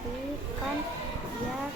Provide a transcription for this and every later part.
berikan ya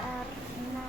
karena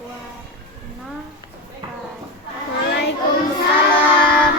warna. Waalaikumsalam.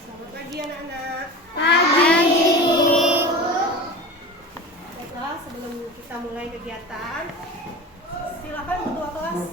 Selamat pagi anak-anak. Pagi. Baiklah, sebelum kita mulai kegiatan, silakan ketua kelas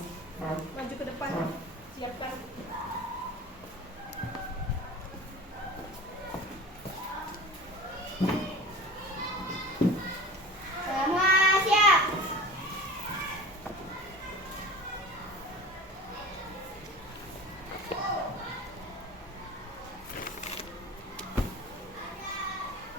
maju ke depan. Siapkan. Semua siap.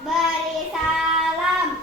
Beri salam.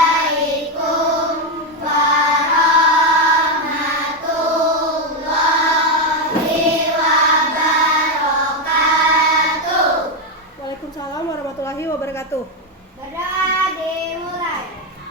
Assalamualaikum warahmatullahi wabarakatuh. Waalaikumsalam warahmatullahi wabarakatuh. Berdoa dimulai.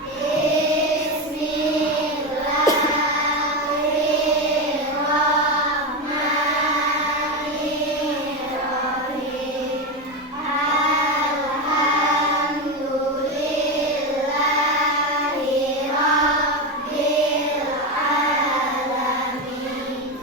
Bismillahirrahmanirrahim. Alhamdulillahirabbil alamin.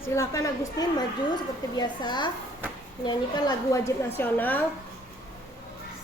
Silakan Agustin maju seperti biasa, menyanyikan lagu wajib nasional.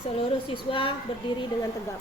Seluruh siswa berdiri dengan tegap.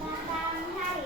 Batang hari.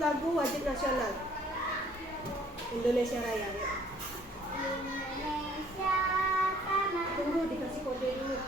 Lagu wajib nasional Indonesia Raya. Indonesia tanah. Tunggu dikasih kode dulu.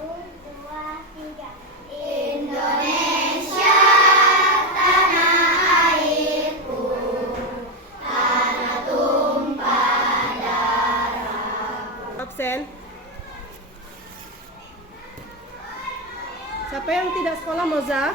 1, 2, 3. Indonesia tanah airku, tanah tumpah darah. Absen. Siapa yang tidak sekolah, Moza?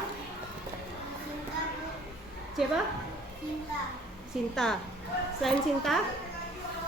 Siapa? Cinta. Sinta. Selain Sinta?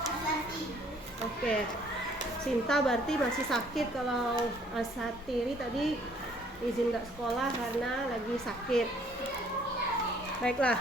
Asati. Oke. Sinta berarti masih sakit. Kalau Asatiri tadi izin nggak sekolah karena lagi sakit. Baiklah.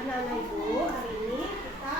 Anak-anak ibu, hari ini kita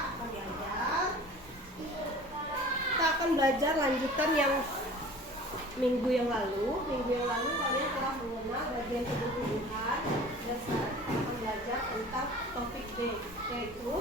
akan belajar lanjutan yang minggu yang lalu. Minggu yang lalu kalian telah mengenal bagian tumbuh-tumbuhan dan sekarang kita akan belajar tentang topik D, yaitu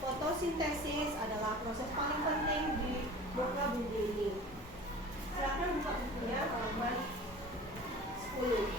fotosintesis adalah proses paling penting di muka bumi ini. Silakan buka bukunya halaman 10.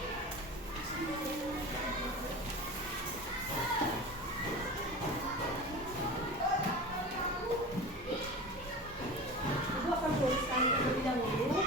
Ibu akan tuliskan terlebih dahulu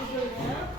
judulnya.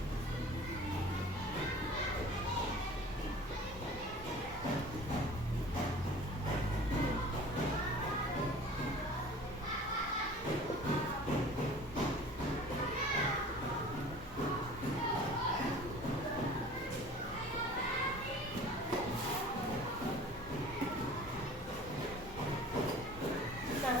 Nah,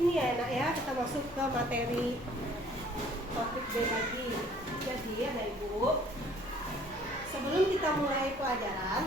ini ya enak ya, kita masuk ke materi topik B lagi. Jadi anak ibu, sebelum kita mulai pelajaran,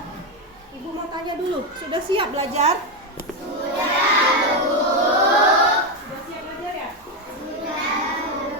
ibu mau tanya dulu, sudah siap belajar? Sudah siap belajar ya?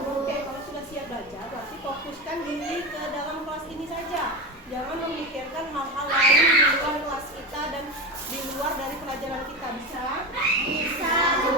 Oke, kalau sudah siap belajar, berarti fokuskan diri ke dalam kelas ini saja. Jangan memikirkan hal-hal lain di luar kelas kita dan di luar dari pelajaran kita. Bisa? Bisa, Bu.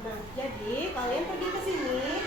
Nah, jadi kalian pergi ke sini,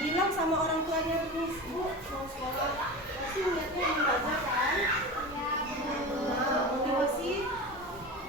bilang sama orang tuanya, terus Bu, mau sekolah, pasti niatnya ingin belajar kan? Nah, motivasi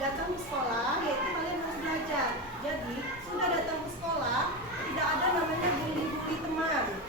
datang ke sekolah, yaitu kalian harus belajar. Jadi, sudah datang ke sekolah, tidak ada namanya bully-bully teman.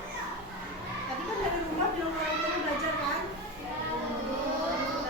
Tadi kan dari rumah bilang orang tua belajar kan?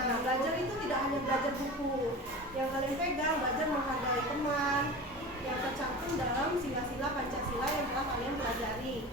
Nah, belajar itu tidak hanya belajar buku. Yang kalian pegang, belajar menghargai teman, yang tercantum dalam sila-sila Pancasila yang telah kalian pelajari.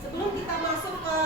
Sebelum kita masuk ke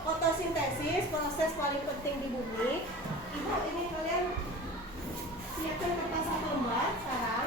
fotosintesis, proses paling penting di bumi, ibu ini kalian siapkan kertas satu lembar sekarang.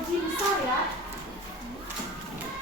emoji besar ya.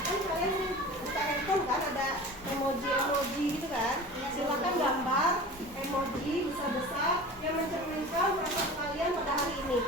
Kan kalian buka handphone kan ada emoji gitu kan. Silakan gambar emoji besar-besar yang mencerminkan perasaan kalian pada hari ini.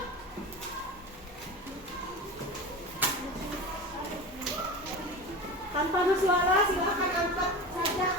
Tanpa bersuara silakan angkat saja.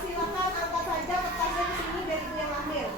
Silakan angkat saja kertasnya ke sini dari ibu yang ambil.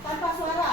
Tanpa suara.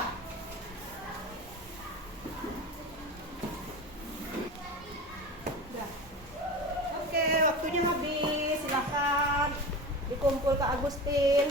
Udah. Oke, waktunya habis. Silakan dikumpul ke Agustin.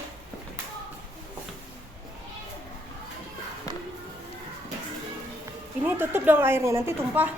Ini tutup dong airnya, nanti tumpah.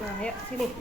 Nah, ya sini.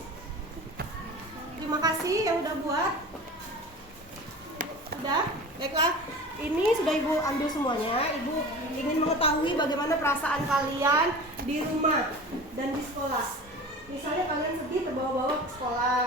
Terima kasih yang udah buat. Udah, baiklah. Ini sudah Ibu ambil semuanya. Ibu ingin mengetahui bagaimana perasaan kalian di rumah dan di sekolah. Misalnya kalian sedih terbawa-bawa ke sekolah,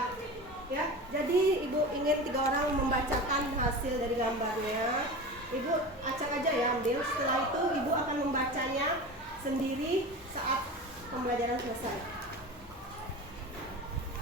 ya. Jadi Ibu ingin 3 orang membacakan hasil dari gambarnya. Ibu acak aja ya ambil. Setelah itu Ibu akan membacanya sendiri saat pembelajaran selesai.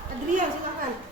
Adrian silakan.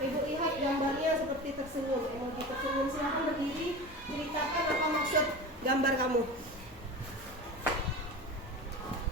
Ibu lihat gambarnya seperti tersenyum, emoji tersenyum. Silakan berdiri, ceritakan apa maksud gambar kamu.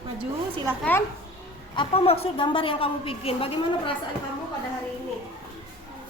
Maju, silakan. Apa maksud gambar yang kamu bikin? Bagaimana perasaan kamu pada hari ini?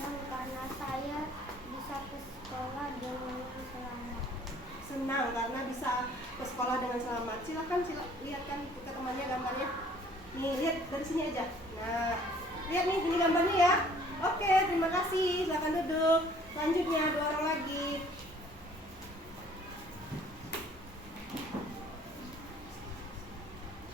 Senang karena saya bisa ke sekolah dengan selamat. Senang karena bisa ke sekolah dengan selamat. Silakan, lihatkan ke temannya gambarnya. Nih, lihat dari sini aja. Nah, lihat nih, ini gambarnya ya. Oke, terima kasih. Silakan duduk. Selanjutnya 2 orang lagi.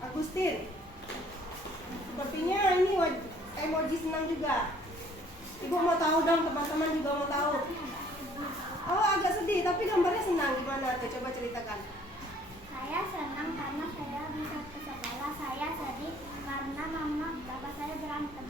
Agustin. Sepertinya ini emoji senang juga. Ibu mau tahu dong, teman-teman juga mau tahu. Oh, agak sedih, tapi gambarnya senang. Gimana tuh? Coba ceritakan. Saya senang karena saya bisa ke sekolah. Saya sedih karena mama bapak saya berantem.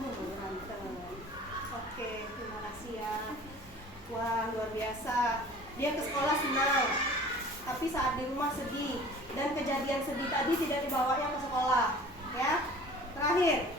Berantem. Oke, terima kasih ya. Wah, luar biasa. Dia ke sekolah senang, tapi saat di rumah sedih. Dan kejadian sedih tadi tidak dibawanya ke sekolah. Ya. Terakhir,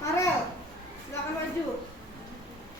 Farel, silakan maju.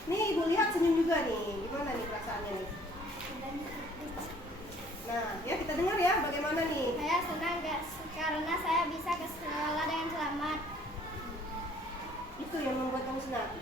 Nih, Ibu lihat senyum juga nih. Gimana nih perasaannya nih? Nah, ya kita dengar ya bagaimana nih. Saya senang karena saya bisa ke sekolah dengan selamat. Itu yang membuat kamu senang.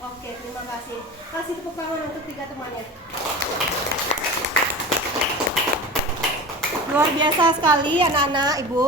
Oke, terima kasih. Kasih tepuk tangan untuk 3 temannya. Luar biasa sekali anak-anak, Ibu.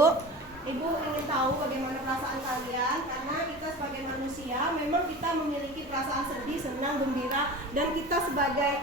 Ibu ingin tahu bagaimana perasaan kalian karena kita sebagai manusia memang kita memiliki perasaan sedih, senang, gembira, dan kita sebagai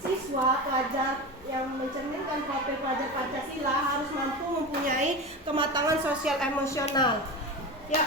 siswa pelajar yang mencerminkan profil pelajar Pancasila harus mampu mempunyai kematangan sosial emosional. Ya,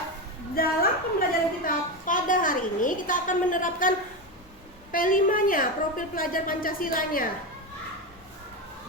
dalam pembelajaran kita pada hari ini kita akan menerapkan P5-nya, profil pelajar Pancasilanya.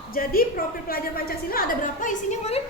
Jadi profil pelajar Pancasila ada berapa isinya kemarin?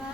5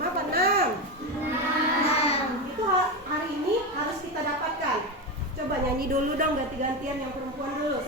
apa 6? Itu hari ini harus kita dapatkan. Coba nyanyi dulu dong, ganti-gantian. Yang perempuan dulu.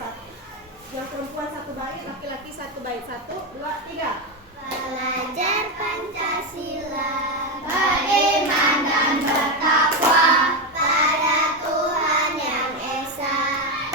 Yang perempuan 1 bait, laki-laki 1 bait. 1, 2, 3. Belajar Pancasila, beriman dan bertakwa pada Tuhan yang Esa,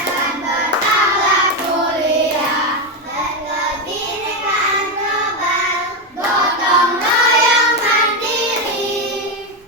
dan berakhlak mulia, berkebinekaan global, gotong royong mandiri,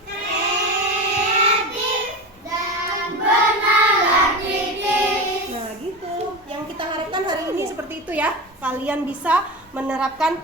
kreatif dan bernalar kritis. Nah gitu, yang kita harapkan hari ini seperti itu ya. Kalian bisa menerapkan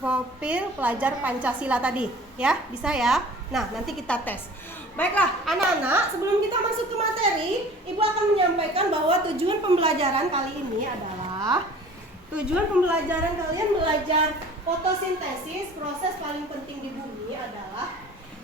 profil pelajar Pancasila tadi ya, bisa ya. Nah, nanti kita tes. Baiklah, anak-anak, sebelum kita masuk ke materi, Ibu akan menyampaikan bahwa tujuan pembelajaran kali ini adalah tujuan pembelajaran kalian belajar fotosintesis, proses paling penting di bumi adalah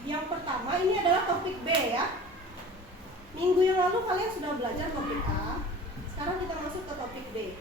yang pertama ini adalah topik B ya. Minggu yang lalu kalian sudah belajar topik A. Sekarang kita masuk ke topik B.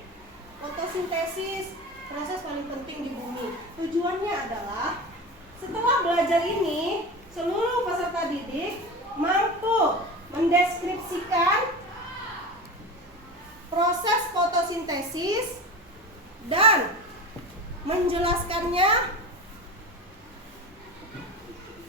Fotosintesis, proses paling penting di bumi. Tujuannya adalah setelah belajar ini, seluruh peserta didik mampu mendeskripsikan proses fotosintesis dan menjelaskannya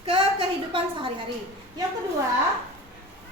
ke kehidupan sehari-hari. Yang kedua,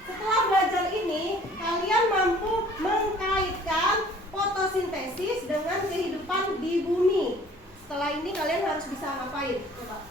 setelah belajar ini, kalian mampu mengkaitkan fotosintesis dengan kehidupan di bumi. Setelah ini kalian harus bisa ngapain? Coba.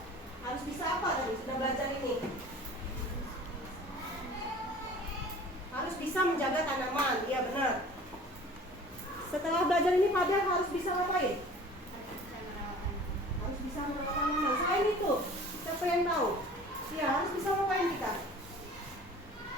Harus bisa apa tadi? Sudah belajar ini. Harus bisa menjaga tanaman. Iya benar. Setelah belajar ini Fadel harus bisa ngapain? Harus bisa merawat tanaman. Selain itu, siapa yang tahu? Iya, harus bisa ngapain kita?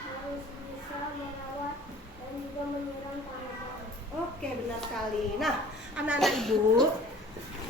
Harus bisa merawat dan juga menyiram tanaman. Oke, benar sekali. Nah, anak-anak ibu,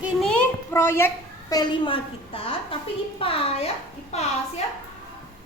ini proyek P5 kita, tapi IPA ya, IPAS ya.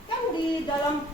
Kan di dalam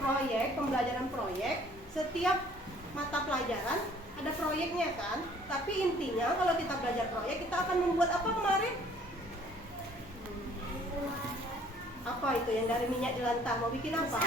proyek, pembelajaran proyek, setiap mata pelajaran ada proyeknya kan. Tapi intinya kalau kita belajar proyek, kita akan membuat apa kemarin? Apa itu yang dari minyak jelantah? Mau bikin apa?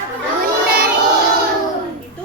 Itu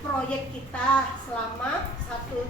proyek kita selama 1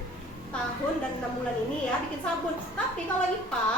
tahun dan 6 bulan ini ya, bikin sabun. Tapi kalau IPA,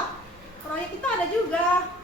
proyek kita ada juga.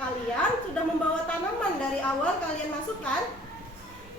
Kalian sudah membawa tanaman dari awal kalian masukkan.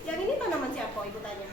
Yang ini tanaman siapa? Ibu tanya.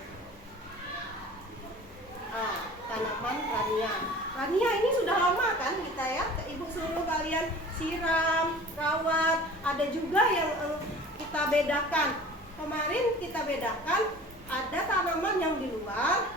Tanaman rania. Rania ini sudah lama kan kita ya. Ibu suruh kalian siram, rawat. Ada juga yang kita bedakan. Kemarin kita bedakan ada tanaman yang di luar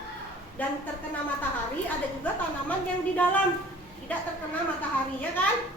dan terkena matahari, ada juga tanaman yang di dalam tidak terkena matahari, ya kan?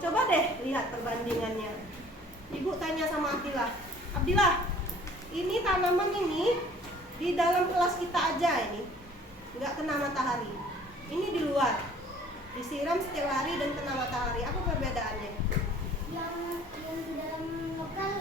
Coba deh lihat perbandingannya. Ibu tanya sama Abdillah. Abdillah, ini tanaman ini di dalam kelas kita aja ini nggak kena matahari. Ini di luar, disiram setiap hari dan kena matahari. Apa perbedaannya? Yang di dalam lokal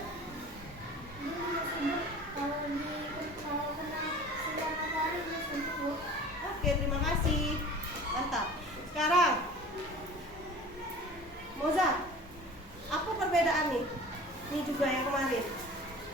dia disebut kalau kena sinar matahari dia sembuh. Oke, terima kasih. Mantap. Sekarang Moza, apa perbedaan nih? Ini juga yang kemarin.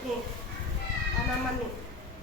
Nih, tanaman nih.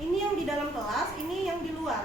Ini yang di dalam kelas, ini yang di luar.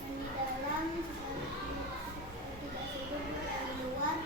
Yang di dalam tidak segar, yang di luar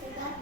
segar.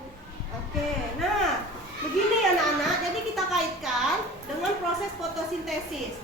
Oke, nah begini anak-anak, jadi kita kaitkan dengan proses fotosintesis.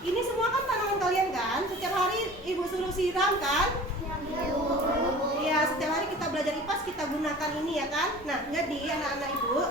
Ini semua kan tanaman kalian kan? Setiap hari ibu suruh siram kan? Iya, setiap hari kita belajar IPAS kita gunakan ini ya kan? Nah, jadi anak-anak ibu,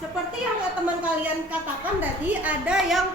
seperti yang teman kalian katakan tadi, ada yang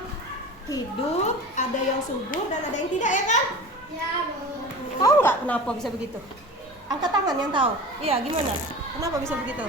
hidup, ada yang subur, dan ada yang tidak ya kan? Ya, Bu. Tahu nggak kenapa bisa begitu? Angkat tangan yang tahu. Iya, gimana? Kenapa bisa begitu?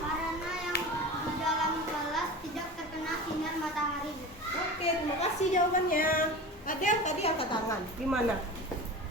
Karena yang di dalam kelas tidak terkena sinar matahari. Oke, terima kasih jawabannya. Padel tadi angkat tangan. Gimana?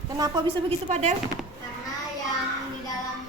Kenapa bisa begitu, Padel? Karena yang di dalam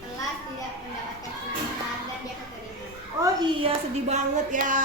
kelas tidak mendapatkan sinar matahari dan dia kekeringan. Oh iya, sedih banget ya.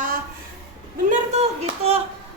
Bener tuh gitu.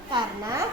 Karena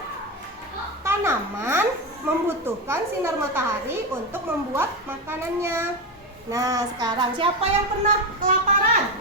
tanaman membutuhkan sinar matahari untuk membuat makanannya. Nah, sekarang siapa yang pernah kelaparan?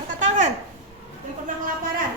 Angkat tangan. Yang pernah kelaparan?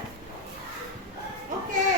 Oke.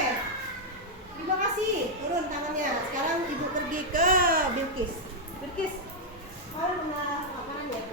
Terima kasih. Turun tangannya. Sekarang ibu pergi ke Bilkis. Bilkis, kamu pernah kelaparan ya?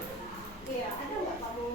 Iya. Ada nggak kamu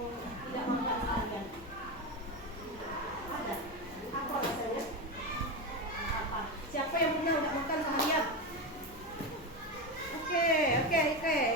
tidak makan seharian? Ada. Apa rasanya? Apa? Siapa yang pernah nggak makan seharian? Oke.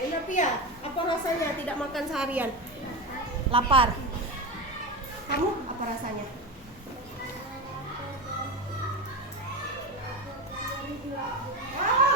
Inapia, apa rasanya tidak makan seharian? Lapar. Kamu apa rasanya?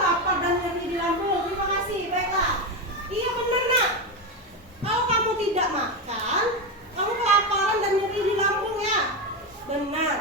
Lapar dan nyeri di lambung. Terima kasih. Baiklah. Iya benar nak. Kalau kamu tidak makan, kamu kelaparan dan nyeri di lambung ya. Benar.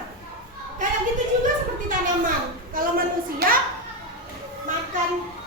Kayak gitu juga seperti tanaman. Kalau manusia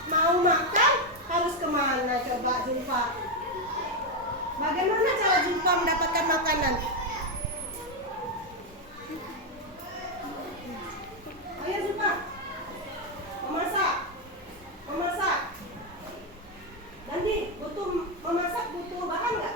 mau makan harus kemana coba Zulfa? Bagaimana cara Zulfa mendapatkan makanan? Ayo Zulfa. Memasak. Nanti memasak butuh bahan nggak?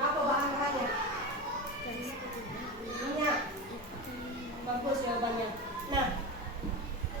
Apa bahan-bahannya? Minyak. Bagus jawabannya. Nah,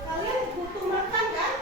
kalian butuh makan kan?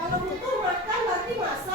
Kalau butuh makan berarti masak.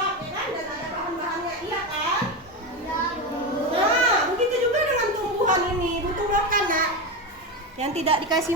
tidak dikasih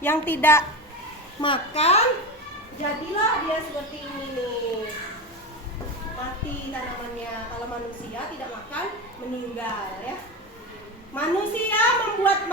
yang tidak makan, jadilah dia seperti ini nih. Mati tanamannya. Kalau manusia tidak makan, meninggal ya. Manusia membuat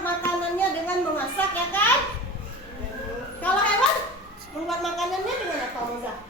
makanannya dengan memasak ya kan? Kalau hewan membuat makanannya dengan apa, Moza?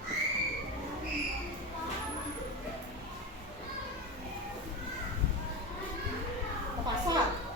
Ke pasar?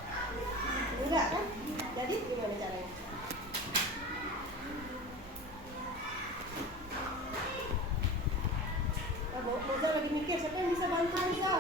Enggak kan? Jadi gimana caranya? Moza lagi mikir siapa yang bisa bantu Moza?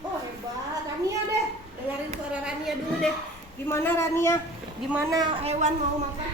Oh hebat, Rania deh. Dengerin suara Rania dulu deh. Gimana Rania? Gimana hewan mau makan?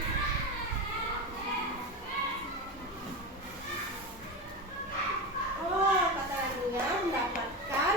Oh, kata Rania mendapatkan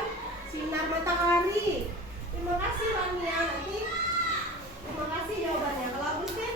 sinar matahari. Terima kasih Rania. Nanti terima kasih jawabannya. Kalau Agustin?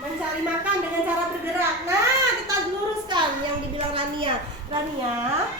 Mencari makan dengan cara bergerak. Nah, kita luruskan yang dibilang Rania. Rania,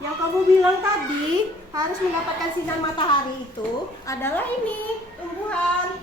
yang kamu bilang tadi harus mendapatkan sinar matahari itu adalah ini, tumbuhan.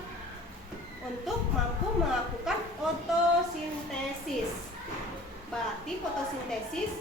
Untuk mampu melakukan fotosintesis. Berarti fotosintesis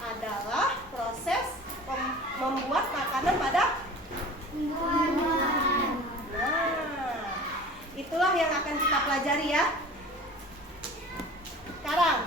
adalah proses membuat makanan pada tumbuhan. Nah, itulah yang akan kita pelajari ya. Sekarang,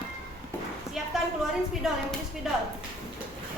siapkan keluarin spidol, yang punya spidol.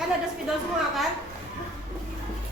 Kan ada spidol semua kan?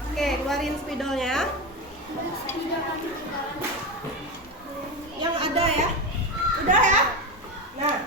Oke, keluarin spidolnya. Yang ada ya. Udah ya? Nah.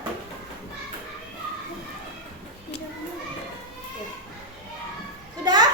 Sudah?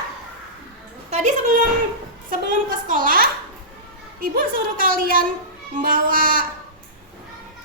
Tadi sebelum ke sekolah, Ibu suruh kalian membawa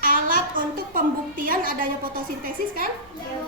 alat untuk pembuktian adanya fotosintesis kan? Ya,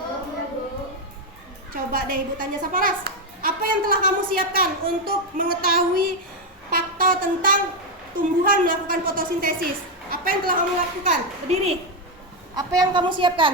Bu. Coba deh Ibu tanya Saparas, apa yang telah kamu siapkan untuk mengetahui fakta tentang tumbuhan melakukan fotosintesis? Apa yang telah kamu lakukan? Berdiri. Apa yang kamu siapkan?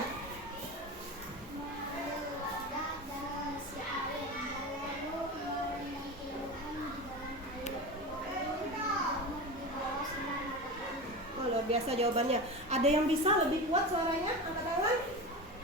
Oh, luar biasa jawabannya. Ada yang bisa lebih kuat suaranya? Angkat tangan.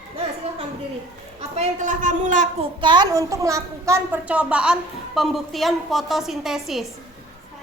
Nah, silakan berdiri. Apa yang telah kamu lakukan untuk melakukan percobaan pembuktian fotosintesis?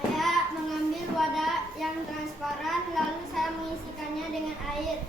Saya mengambil wadah yang transparan, lalu saya mengisikannya dengan air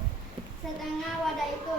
setengah wadah itu.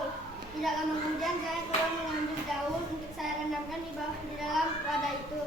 Tidak lama kemudian saya keluar mengambil daun untuk saya rendamkan di dalam wadah itu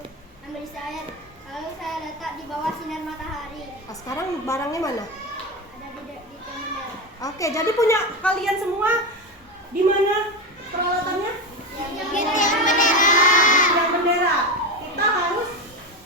yang berisi air. Lalu saya letak di bawah sinar matahari. Nah, sekarang barangnya mana? Ada di kamera. Oke, jadi punya kalian semua di mana peralatannya? Yang bendera. Kita harus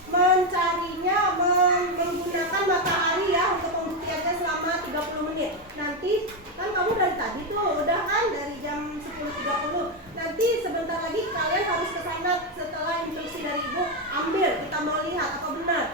mencarinya menggunakan matahari ya untuk pembuktiannya selama 30 menit. Nanti kan kamu dari tadi tuh udah kan dari jam 10.30. Nanti sebentar lagi kalian harus ke sana setelah instruksi dari Ibu. Ambil, kita mau lihat apa benar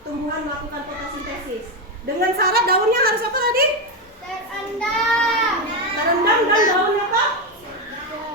tumbuhan melakukan fotosintesis. Dengan syarat daunnya harus apa tadi? Terendam. Terendam dan daunnya apa?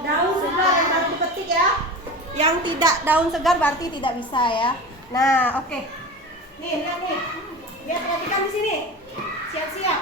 Daun segar yang baru dipetik ya. Yang tidak daun segar berarti tidak bisa ya. Nah, oke. Nih, lihat nih. Lihat, perhatikan di sini. Siap-siap.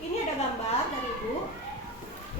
Ini ada gambar dari Ibu.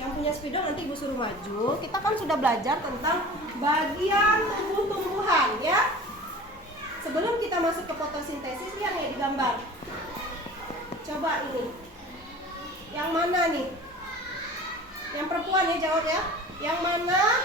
Yang punya spidol nanti Ibu suruh maju. Kita kan sudah belajar tentang bagian tubuh tumbuhan ya. Sebelum kita masuk ke fotosintesis, lihat nih di gambar. Coba ini. Yang mana nih? Yang perempuan ya jawab ya. Yang mana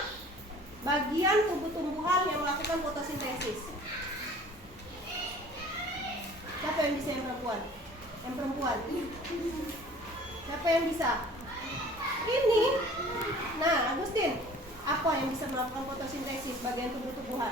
bagian tubuh tumbuhan yang melakukan fotosintesis? Siapa yang bisa yang perempuan? Yang perempuan. Siapa yang bisa? Ini. Nah, Agustin, apa yang bisa melakukan fotosintesis bagian tubuh tumbuhan?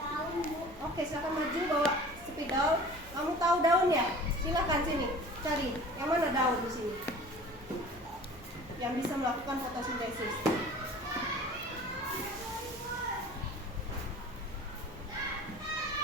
Daun, Bu. Oke, silakan maju bawa spidol. Kamu tahu daun ya? Silakan sini, cari. Yang mana daun di sini? Yang bisa melakukan fotosintesis.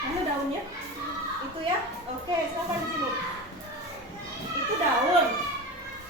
Mana daunnya? Itu ya? Oke, silakan di sini. Itu daun.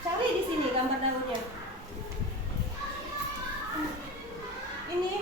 Cari di sini gambar daunnya. Ini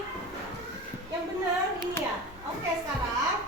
yang benar ini ya. Oke, sekarang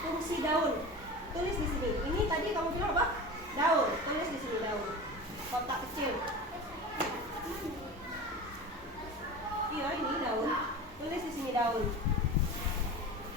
fungsi daun. kecil. Iya, ini daun. Tulis di sini daun.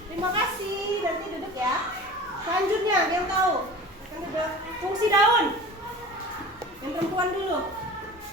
Terima kasih. Nanti duduk ya. Selanjutnya, yang tahu akan duduk. Fungsi daun. Yang perempuan dulu.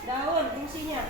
Daun fungsinya.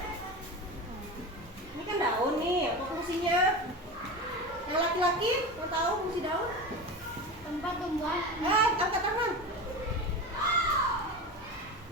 Ini kan daun nih. Apa fungsinya? Yang laki-laki mau tahu fungsi daun? Tempat tumbuhan. Angkat tangan.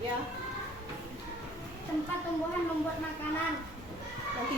Ya. Tempat tumbuhan membuat makanan. Nanti.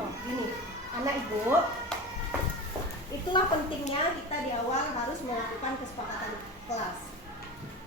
Oh, gini. Anak ibu, itulah pentingnya kita di awal harus melakukan kesepakatan kelas.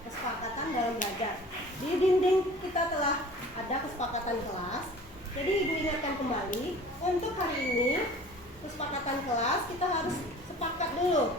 Kesepakatan dalam belajar. Di dinding kita telah ada kesepakatan kelas. Jadi ibu ingatkan kembali, untuk hari ini kesepakatan kelas kita harus sepakat dulu.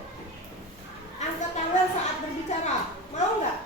Angkat tangan saat berbicara. Mau nggak?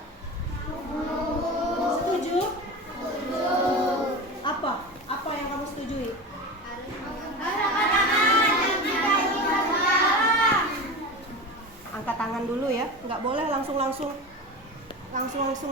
Setuju? Apa? Apa yang kamu setujui? Angkat tangan dulu ya, nggak boleh langsung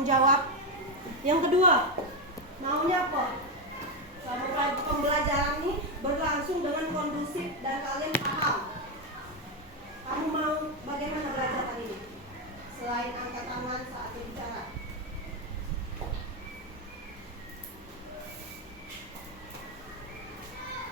jawab. Yang kedua, maunya apa? Selama pembelajaran ini berlangsung dengan kondusif dan kalian paham. Kamu mau bagaimana belajar hari ini? Selain angkat tangan saat berbicara.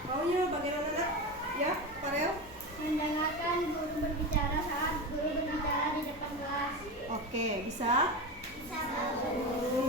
Maunya bagaimana nak? Ya, Farel? Mendengarkan guru berbicara saat guru berbicara di depan kelas. Oke, bisa? Bisa.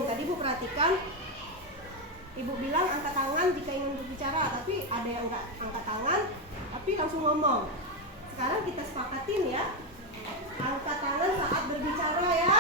Tadi ibu perhatikan, ibu bilang angkat tangan jika ingin berbicara, tapi ada yang enggak angkat tangan, tapi langsung ngomong. Sekarang kita sepakatin ya, angkat tangan saat berbicara ya.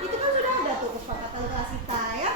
Itu kan sudah ada tuh kesepakatan kelas kita ya.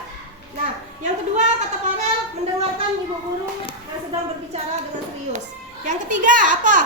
Nah, yang kedua kata Farel, mendengarkan ibu guru yang sedang berbicara dengan serius. Yang ketiga apa?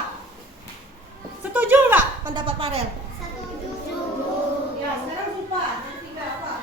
Setuju nggak pendapat Farel? Setuju. Ya, sekarang lupa. Yang ketiga apa?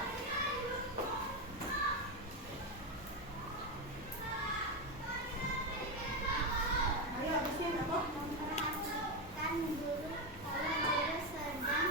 Ayo, habisin apa? Memperhatikan guru kalau guru sedang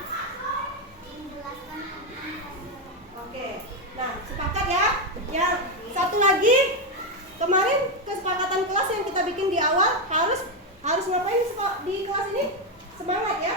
menjelaskan tentang pelajaran. Oke. Nah, sepakat ya? Yang satu lagi, kemarin kesepakatan kelas yang kita bikin di awal harus ngapain di kelas ini? Semangat ya?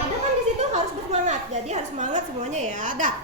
Ada kan di situ harus bersemangat. Jadi harus semangat semuanya ya. Dah.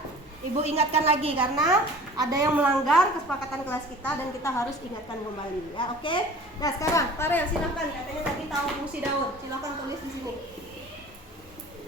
Ibu ingatkan lagi karena ada yang melanggar kesepakatan kelas kita dan kita harus ingatkan kembali ya. Oke? Nah, sekarang Farel silahkan, katanya tadi tahu fungsi daun. Silahkan tulis di sini.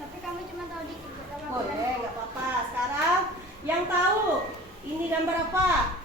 Tapi kami cuma tahu dikit. Boleh, nggak apa-apa. Sekarang yang tahu ini gambar apa?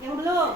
Yang belum?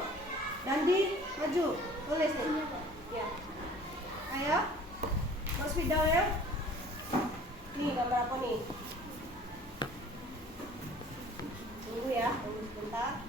Dandi, maju, tulis nih. Ya. Ayo, Mas Fidal ya. Nih gambar apa nih? Tunggu ya, tunggu sebentar.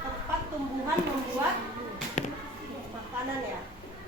Tempat tumbuhan membuat makanan ya.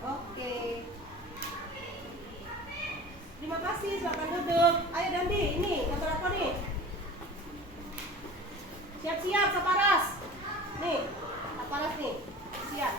Oke. Terima kasih, silakan duduk. Ayo Dandi, ini gambar apa nih? Siap-siap, Saparas. Nih, Saparas nih. Siap.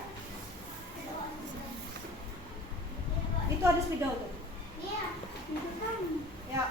Itu ada spidol tuh. Iya, itu kan. Ya.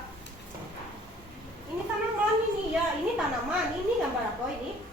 Ini tanaman ini ya, ini tanaman. Ini gambar apa ini?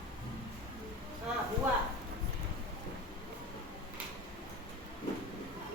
Nah, buah.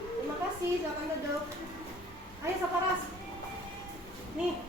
Terima kasih, silakan duduk. Ayo Saparas. Nih.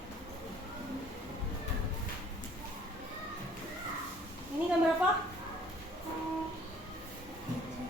Ini gambar apa?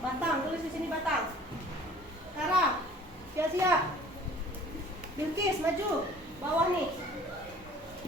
Batang, tulis di sini batang. Sarah, siap-siap. Bilkis, maju. Bawah nih.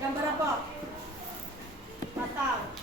Gambar apa? Batang.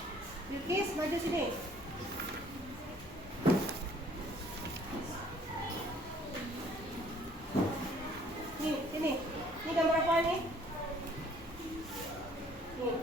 Bilkis, maju sini. Nih, sini. Ini gambar apa nih? Nih.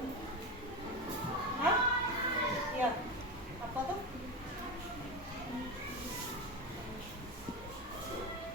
Hah? Iya. Apa tuh?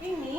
Ini.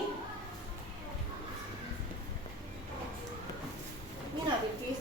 Ini Bilkis.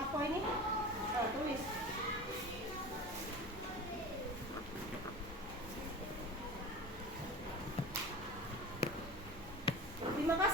Apa ini? Nah, tulis.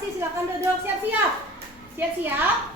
kasih, silakan duduk. Siap-siap. Siap-siap.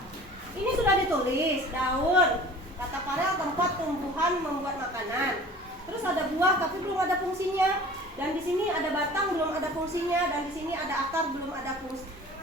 Ini sudah ditulis, daun. Kata Farel tempat tumbuhan membuat makanan. Terus ada buah tapi belum ada fungsinya. Dan di sini ada batang belum ada fungsinya, dan di sini ada akar belum ada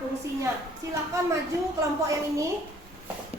fungsinya. Silakan maju kelompok yang ini.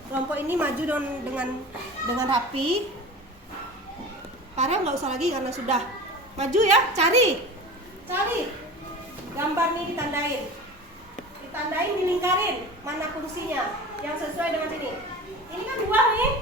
Kelompok ini maju dengan rapi. Farel nggak usah lagi karena sudah maju ya. Cari gambar nih, ditandain, dilingkarin mana fungsinya yang sesuai dengan sini. Ini kan buah nih,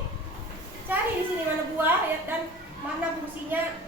cari di sini mana buah ya, dan mana fungsinya,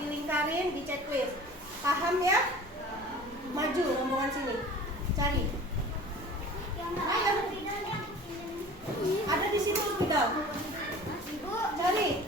dilingkarin, di checklist. Paham ya? Maju rombongan sini, cari. Ayo. Ada di situ tidak? Cari.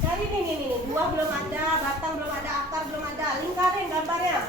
Cari nih, buah belum ada, batang belum ada, akar belum ada. Lingkarin gambarnya.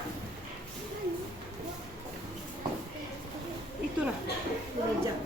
Itulah di meja.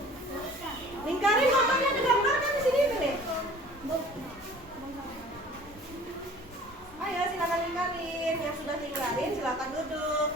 Lingkarin gambarnya, ada gambar kan di sini nih. Ayo silakan lingkarin. Yang sudah lingkarin silakan duduk.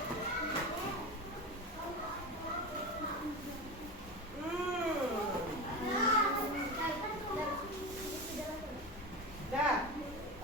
Dah.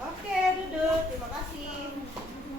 Oke, duduk. Terima kasih.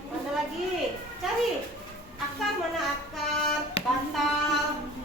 Mana lagi? Cari. Akar mana akar? Batang.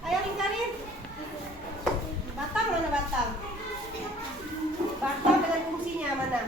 Ayo lingkarin. Batang mana batang? Batang dengan fungsinya mana?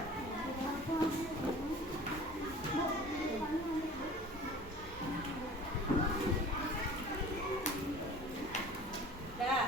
Dah.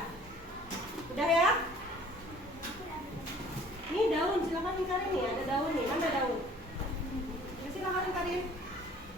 Udah ya? Ini daun, silakan lingkarin nih. Ada daun nih. Mana daun? Ya, silakan lingkarin.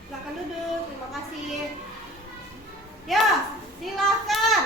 Silakan duduk. Terima kasih. Ya, silakan.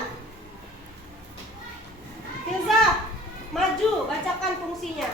Filza, maju, bacakan fungsinya.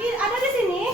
Ini ada di sini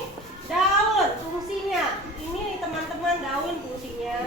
daun fungsinya. Ini teman-teman daun fungsinya.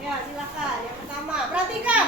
Ya, silakan. Yang pertama, perhatikan.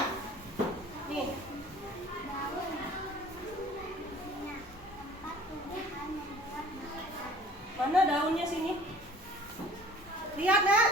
Nih. Mana daunnya sini? Lihat, Nak?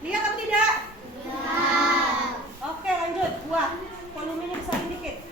Lihat atau tidak? Lihat. Oke, lanjut. Buah. Volumenya besarin dikit.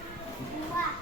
Buah.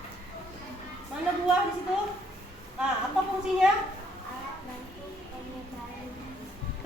Mana buah di situ? Nah, apa fungsinya? Alat bantu penyebaran.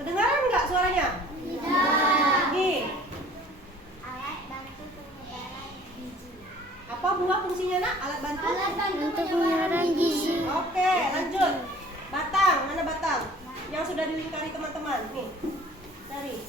Kedengaran nggak suaranya? Tidak. Nih. Alat bantu penyebaran gizi. Apa buah fungsinya, Nak? Alat bantu? Alat bantu penyebaran gizi. Oke, lanjut. Batang, mana batang? Yang sudah dilingkari teman-teman. Nih. Cari.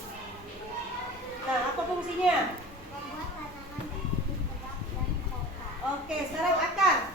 Nah, apa fungsinya? Membuat tanaman lebih tegak dan kokoh. Oke, sekarang akar.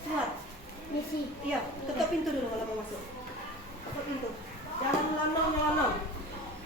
Keluar. Gizi. Iya, tutup pintu dulu kalau mau masuk. Tutup pintu. Jangan nyelonong.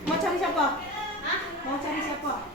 Mau cari siapa? Mau cari siapa?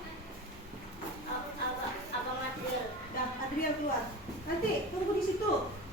Abang Adriel. Dah, Adriel keluar. Nanti tunggu di situ.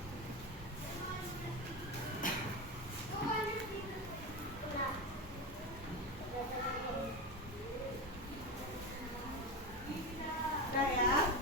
Dah ya.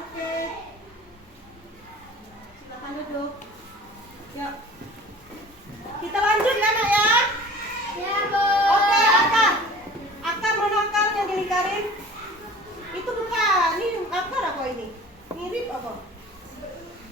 Oke. Silakan duduk. Ya. Kita lanjut ya, Nak ya. Ya, Bu. Oke, akar. Akar mana akar yang dilingkarin? Itu bukan. Ini akar apa ini? Mirip apa?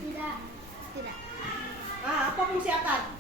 Tidak. Tidak. Apa fungsi akar?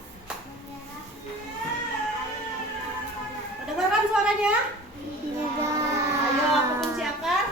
Menyerap air dari dalam tanah. Kedengaran suaranya? Tidak. Ayo, apa fungsi akar?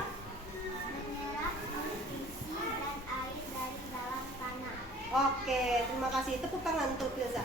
Menyerap nutrisi dan air dari dalam tanah. Oke, terima kasih. Tepuk tangan untuk Filza.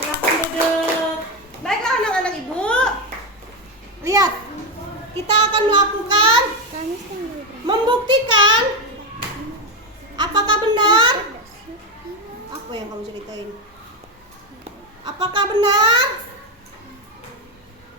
Silakan duduk. Baiklah anak-anak ibu. Lihat, kita akan melakukan membuktikan apakah benar. Apa yang kamu ceritain? Apakah benar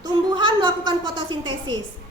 tumbuhan melakukan fotosintesis?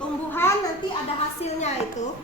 Tumbuhan nanti ada hasilnya itu.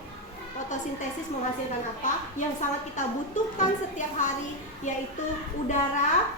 Fotosintesis menghasilkan apa? Yang sangat kita butuhkan setiap hari, yaitu udara,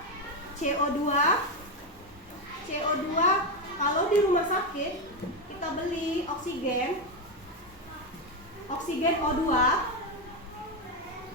CO2. CO2 kalau di rumah sakit kita beli oksigen O2.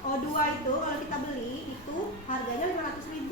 O2 itu kalau kita beli itu harganya 500.000.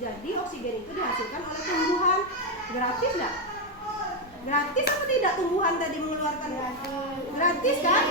Jadi oksigen itu dihasilkan oleh tumbuhan. Gratis nggak? Gratis atau tidak tumbuhan tadi mengeluarkan? Gratis kan?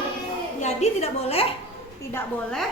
Jadi tidak boleh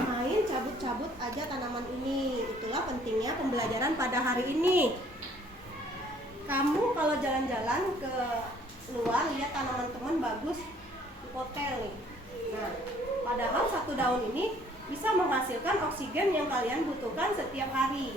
main cabut-cabut aja tanaman ini. Itulah pentingnya pembelajaran pada hari ini. Kamu kalau jalan-jalan ke luar lihat tanaman teman bagus di hotel nih. Nah, padahal satu daun ini bisa menghasilkan oksigen yang kalian butuhkan setiap hari.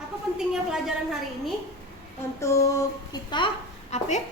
Apa pentingnya pelajaran hari ini untuk kita, Apip?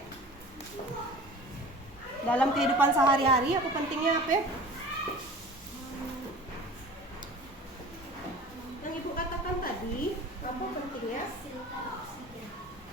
Dalam kehidupan sehari-hari, apa pentingnya, Apip? Yang Ibu katakan tadi, apa pentingnya?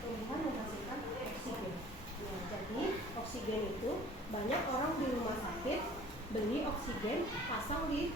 Tumbuhan menghasilkan oksigen. Nah, jadi oksigen itu banyak orang di rumah sakit beli oksigen, pasang di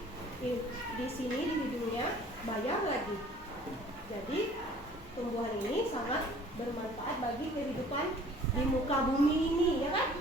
sini di hidungnya, bayar lagi. Jadi tumbuhan ini sangat bermanfaat bagi kehidupan di muka bumi ini, ya kan?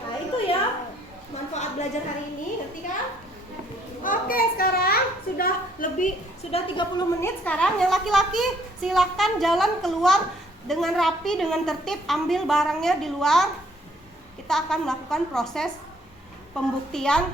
Nah itu ya manfaat belajar hari ini, ngerti kan? Oke, sekarang sudah 30 menit. Sekarang yang laki-laki silakan jalan keluar dengan rapi, dengan tertib, ambil barangnya di luar. Kita akan melakukan proses pembuktian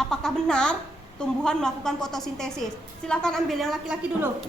apakah benar tumbuhan melakukan fotosintesis. Silakan ambil yang laki-laki dulu.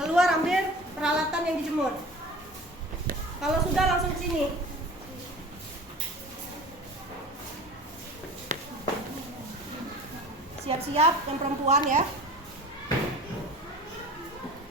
Keluar ambil peralatan yang dijemur. Kalau sudah langsung ke sini. Siap-siap yang perempuan ya.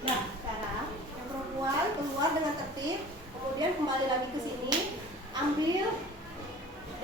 Nah, sekarang yang perempuan keluar dengan tertib, kemudian kembali lagi ke sini, ambil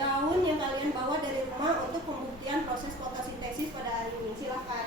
daun yang kalian bawa dari rumah untuk pembuktian proses fotosintesis pada hari ini. Silakan.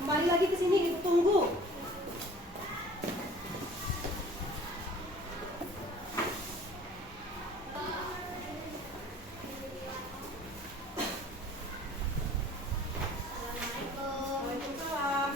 Kembali lagi ke sini, Ibu tunggu. Waalaikumsalam.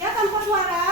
Ya, tanpa suara.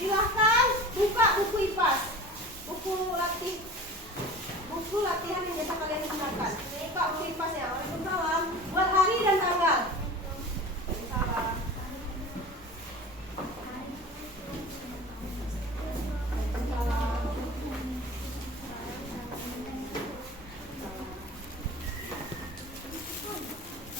Silahkan buka buku IPAS, buku latihan yang biasa kalian gunakan. Buka buku IPAS ya. Waalaikumsalam. Buat hari dan tanggal. Waalaikumsalam.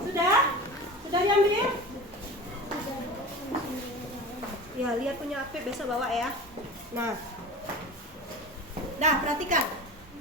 Sudah diambil? Ya, lihat punya Apip besok bawa ya. Nah, perhatikan.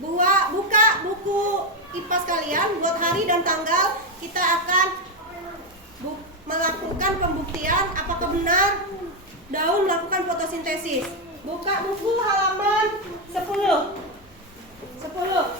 Buka buku IPAS kalian. Buat hari dan tanggal kita akan melakukan pembuktian apakah benar daun melakukan fotosintesis. Buka buku halaman 10.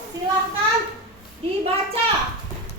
Silahkan dibaca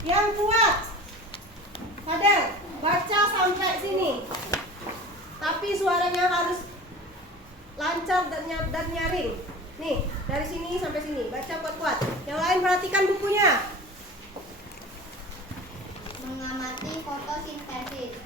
yang kuat. Fadel, baca sampai sini. Tapi suaranya harus lancar dan nyaring. Nih, dari sini sampai sini. Baca kuat-kuat. Yang lain perhatikan bukunya. Mengamati fotosintesis.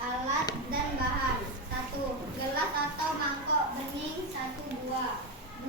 Alat dan bahan. 1. Gelas atau mangkok bening 1 buah. 2.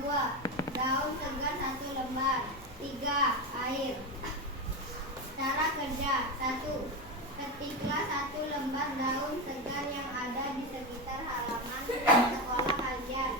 Daun segar 1 lembar. 3. Air. Cara kerja. 1. Ketiklah 1 lembar daun segar yang ada di sekitar halaman sekolah kalian.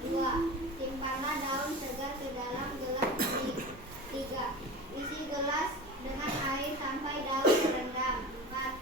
2. Simpanlah daun segar ke dalam gelas bening. 3. Isi gelas dengan air sampai daun terendam. 4.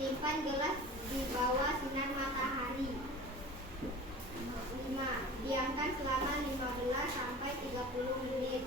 Simpan gelas di bawah sinar matahari. 5. Diamkan selama 15 sampai 30 menit.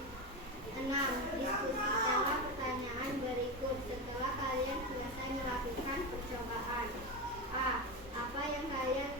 6. Diskusikanlah pertanyaan berikut setelah kalian selesai melakukan percobaan. A. Apa yang kalian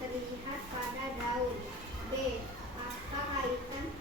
terlihat pada daun? B. Apa kaitan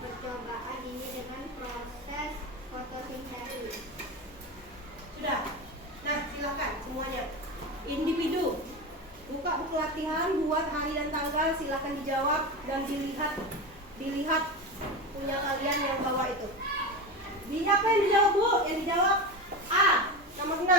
percobaan ini dengan proses fotosintesis? Sudah. Nah, silakan semuanya. Individu. Buka buku latihan buat hari dan tanggal, silakan dijawab dan dilihat punya kalian yang bawa itu. Apa yang dijawab Bu? Yang dijawab A, nomor 6.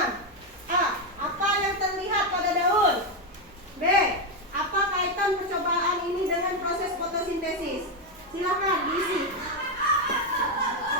A, apa yang terlihat pada daun? B, apa kaitan percobaan ini dengan proses fotosintesis? Silakan diisi.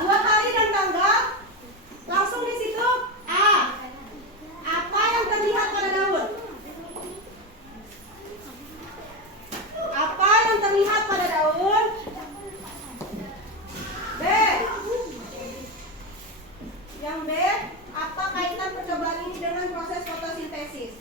2 kali dan tanggal. Langsung di situ. A, apa yang terlihat pada daun? Apa yang terlihat pada daun? B, yang B, apa kaitan percobaan ini dengan proses fotosintesis?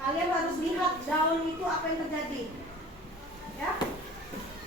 Kalian harus lihat daun itu apa yang terjadi. Ya,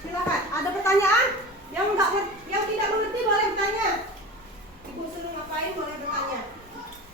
silakan. Ada pertanyaan? Yang tidak mengerti boleh bertanya. Ibu suruh ngapain boleh bertanya.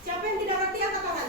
Siapa yang tidak ngerti angkat tangan.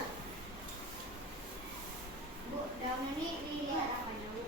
Bu, daun ini dilihat apanya, Bu?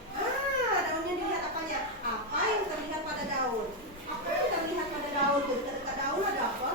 Daunnya dilihat apanya? Apa yang terlihat pada daun? Apa yang terlihat pada daun? Dekat daun ada apa?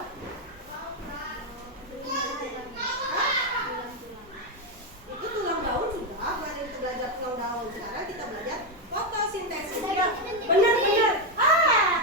Itu tulang daun sudah. Bukan itu belajar tulang daun. Sekarang kita belajar fotosintesis. Ya, benar.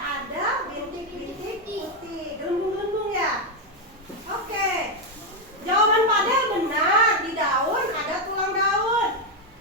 Ada bintik-bintik putih, gelembung-gelembung ya. Oke. Jawaban Padel benar. Di daun ada tulang daun.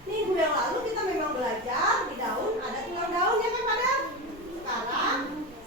Minggu yang lalu kita memang belajar di daun ada tulang daun ya kan Padel? Sekarang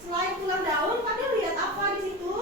selain tulang daun, Padel lihat apa di situ?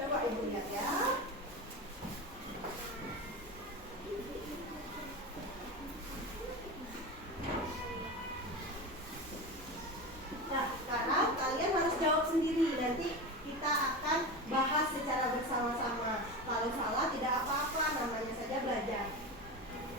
Coba Ibu lihat ya. Nah, sekarang kalian harus jawab sendiri. Nanti kita akan bahas secara bersama-sama. Kalau salah tidak apa-apa, namanya saja belajar.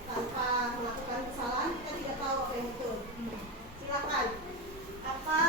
Tanpa melakukan kesalahan kita tidak tahu apa yang betul. Silakan. Apa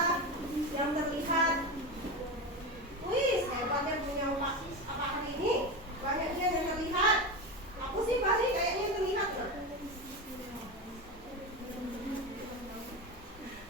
yang terlihat? Wih, hebatnya punya apa hari ini? Banyaknya yang terlihat. Aku sih pasti kayaknya yang terlihat loh.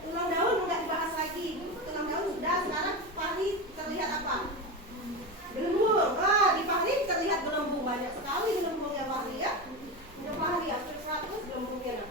Tulang daun enggak dibahas lagi. Tulang daun sudah. Sekarang Fahri terlihat apa? Gelembung. Di Fahri terlihat gelembung. Banyak sekali gelembungnya Fahri ya. Udah Fahri hampir 100 gelembungnya.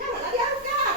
Janganlah diangkat.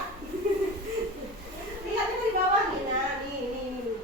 Lihatnya dari bawah nih. Nah, nih.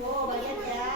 Wow, banyak ya.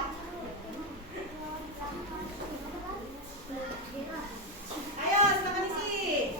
Ayo, silakan isi.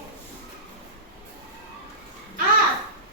A,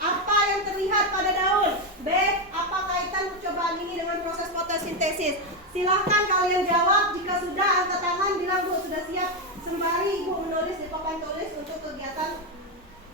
apa yang terlihat pada daun? B, apa kaitan percobaan ini dengan proses fotosintesis? Silahkan kalian jawab. Jika sudah, angkat tangan, bilang Bu sudah siap. Sembari Ibu menulis di papan tulis untuk kegiatan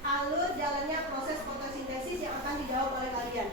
alur jalannya proses fotosintesis yang akan dijawab oleh kalian.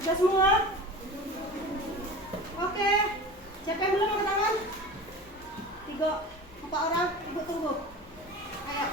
Sudah semua? Oke. Siapa yang belum angkat tangan? 3, 4 orang. Ibu tunggu. Ayo.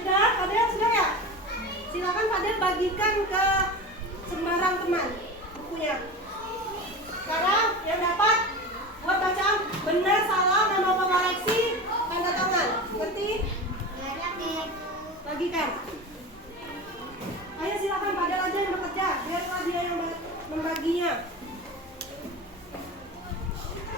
Sudah, Adel?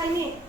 sebelah ini.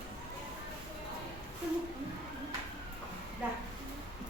Dah.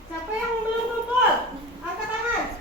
Siapa yang belum kumpul? Angkat tangan.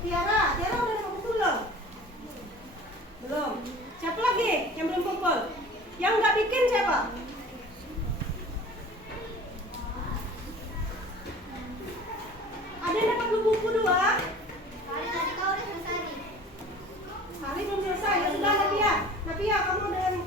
Tiara udah kumpul belum? Belum. Siapa lagi yang belum kumpul? Yang nggak bikin siapa? Ada yang dapat buku dua? Hari tadi kau udah selesai. Hari belum selesai. Ya sudah, Napia. Napia, kamu dengan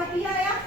Napia ya.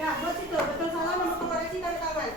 Dah, buat situ. Betul salah nomor koreksi tanda tangan.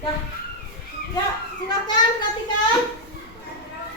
Dah. Ya, silakan perhatikan.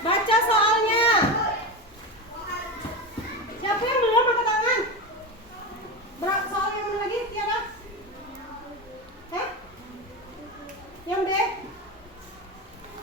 Baca soalnya. Siapa yang belum angkat tangan? Soal yang mana lagi, Tiara? Hah? Yang B?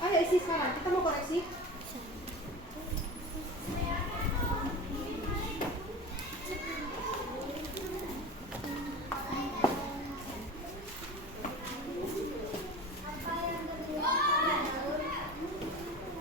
Ayo isi sekarang, kita mau koreksi.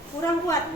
Kurang kuat.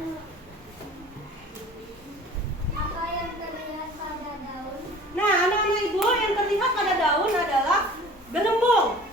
Apa yang terlihat pada daun? Nah, anak-anak ibu, yang terlihat pada daun adalah gelembung.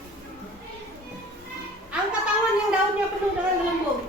Angkat tangan yang daunnya penuh dengan gelembung.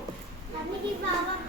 Kami di bawah.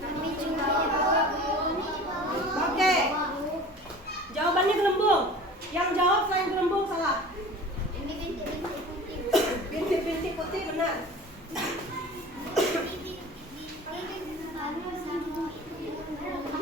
Kami juga di bawah. Oke. Jawabannya gelembung. Yang jawab selain gelembung salah. Ini bintik-bintik putih. Bintik-bintik putih benar.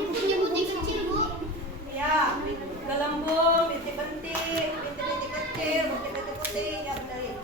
Ini putih-putih kecil, Bu. Ya, gelembung, bintik-bintik, bintik-bintik kecil, bintik-bintik putih, ya benar.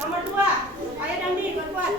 Nomor 2, ayo Dandi, kuat-kuat.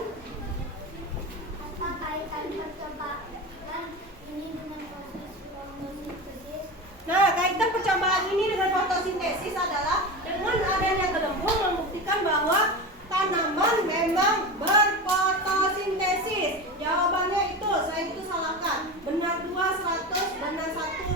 Apa kaitan percobaan ini dengan proses fotosintesis? Nah, kaitan percobaan ini dengan fotosintesis adalah dengan adanya gelembung membuktikan bahwa tanaman memang berfotosintesis. Jawabannya itu, saya itu salahkan. Benar 2, 100, benar 1,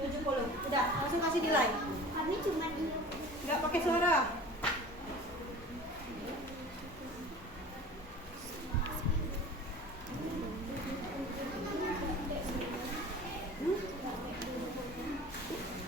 70. Udah, langsung kasih nilai. Kami cuma ini. Nggak pakai suara.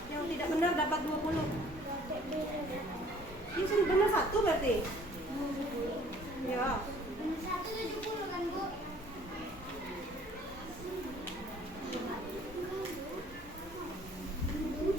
Yang tidak benar dapat 20. Ini sudah benar 1 berarti. Ya. Benar 170 kan, Bu? Bu,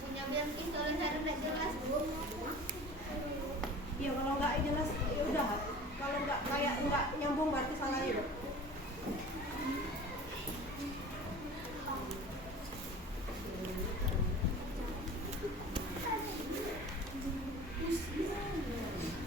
punya Bianti soalnya saya udah jelas, Bu. Iya, kalau nggak jelas ya udah. Kalau nggak kayak nggak nyambung berarti salah ya.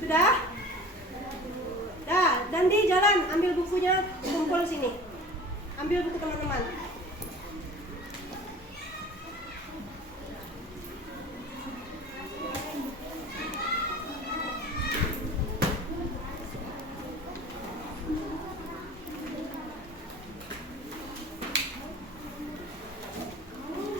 Sudah? Dah, Dandi jalan ambil bukunya, kumpul sini. Ambil buku teman-teman.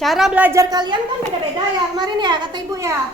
Cara belajar kalian kan beda-beda ya kemarin ya, kata ibu ya.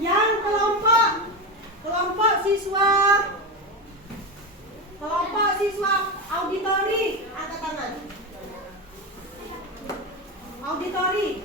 Yang kelompok siswa auditori, angkat tangan. Auditori.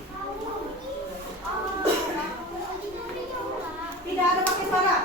Tidak ada pakai suara.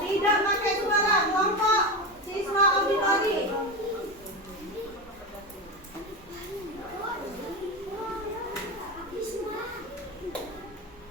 Tidak pakai suara. Kelompok siswa auditori.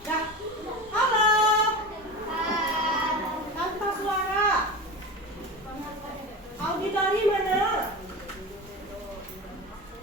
Dah. Halo. Tanpa suara. Auditori mana?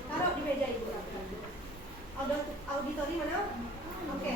Taruh di meja ibu. Auditori mana? Oke.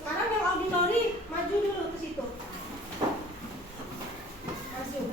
Sekarang yang auditori maju dulu ke situ. Masuk.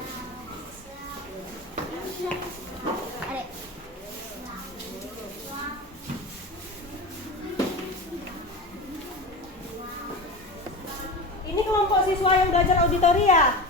Ini kelompok siswa yang belajar auditori ya?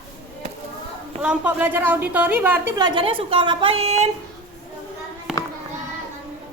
Kelompok belajar auditori berarti belajarnya suka ngapain?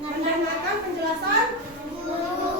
Mendengarkan penjelasan guru.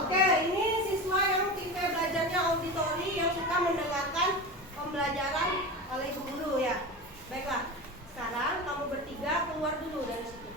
Oke, ini siswa yang tipe belajarnya auditori yang suka mendengarkan pembelajaran oleh guru ya. Baiklah, sekarang kamu bertiga keluar dulu dari situ.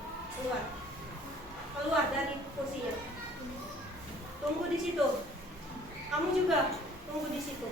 Keluar dari kursinya. Tunggu di situ. Kamu juga tunggu di situ.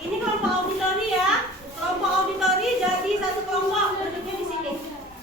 Ini kelompok auditori ya. Kelompok auditori jadi satu kelompok, duduknya di sini.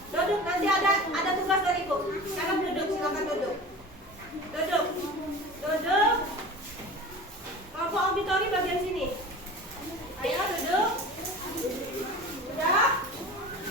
Duduk, nanti ada tugas dariku. Sekarang duduk, silakan duduk. Duduk. Kelompok auditori bagian sini. Ayo duduk. Udah.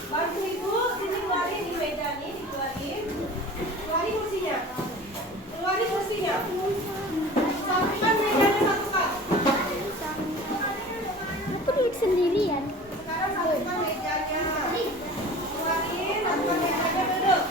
Bantu ibu, sini keluarin di meja nih, dikeluarin. Keluarin kursinya. Sampaikan mejanya satu kali. Aku duduk sendirian. Sekarang satukan mejanya. Keluarin, satukan mejanya, duduk.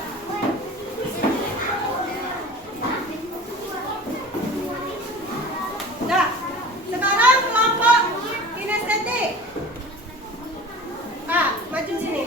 Nah, sekarang kelompok kinestetik. Maju sini.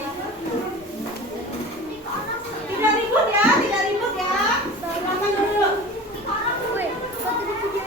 Tidak ribut ya. Silakan duduk.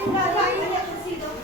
Enggak, banyak kursi tuh.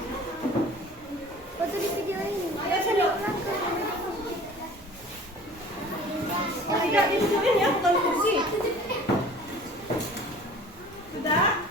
Foto di video ini. Ayo duduk. Tidak didudukin ya, bukan kursi. Sudah?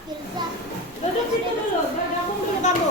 Duduk situ dulu, bergabung dulu kamu.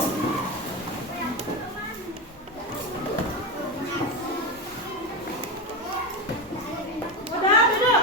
Udah, duduk.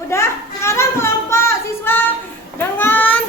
Udah, sekarang kelompok siswa dengan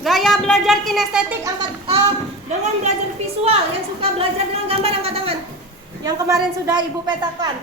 gaya belajar kinestetik dengan belajar visual yang suka belajar dengan gambar angkat tangan. Yang kemarin sudah Ibu petakan.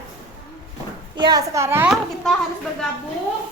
Ya, sekarang kita harus bergabung.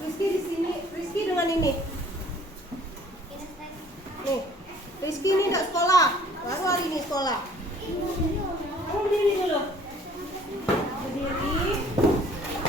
Rizky di sini, Rizky dengan ini. Nih, Rizky ini nggak sekolah, baru hari ini sekolah. Kamu berdiri dulu. Berdiri.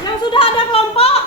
Yang sudah ada kelompok,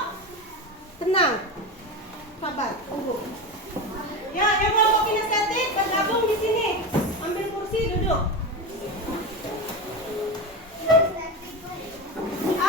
tenang, sabar, tunggu. Ya, yang kelompok kinestetik bergabung di sini. Ambil kursi, duduk.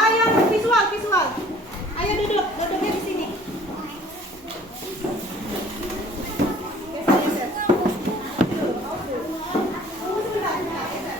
Yang visual. Ayo duduknya di sini. Geser. Tunggu sebentar, geser.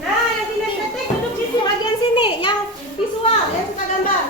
Nah, yang kinestetik duduk situ bagian sini, yang visual, yang suka gambar.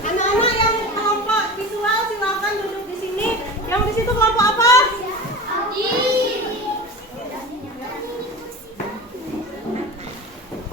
Anak-anak yang kelompok visual silakan duduk di sini. Yang di situ kelompok apa?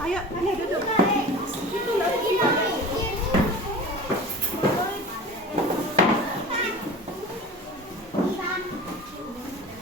Ayo, ini duduk. Itu nanti.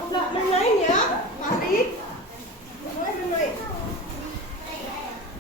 Enggak main ya, Mari. Boleh bermain.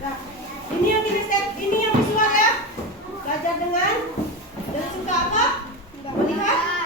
Nah, ini yang kinestetik, ini yang visual ya. Belajar dengan dan suka apa? Melihat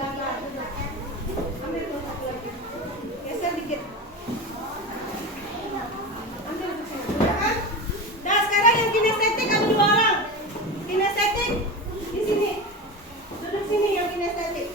gambar. Ambil tuh satu lagi. Geser dikit. Ambil ke sini. Udah kan? Nah, sekarang yang kinestetik ada 2 orang. Kinestetik di sini. Duduk sini yang kinestetik.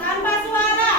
Tanpa suara.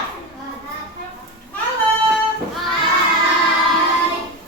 Halo.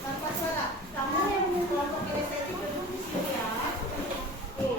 Tanpa suara. Kamu yang kelompok kinestetik duduk di sini ya. Nih.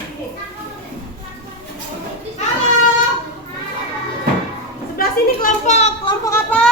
Sini. Halo. Sebelah sini kelompok apa?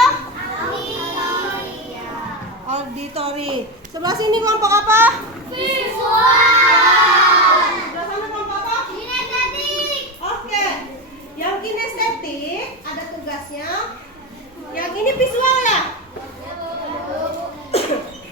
Auditori. Sebelah sini kelompok apa? Sebelah sana kelompok apa? Oke. Yang kinestetik ada tugasnya. Yang ini Ini visual ya?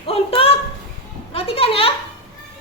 Untuk, perhatikan ya,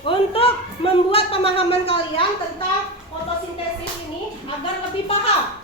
untuk membuat pemahaman kalian tentang fotosintesis ini agar lebih paham.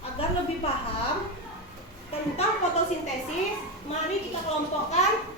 Agar lebih paham tentang fotosintesis, mari kita kelompokkan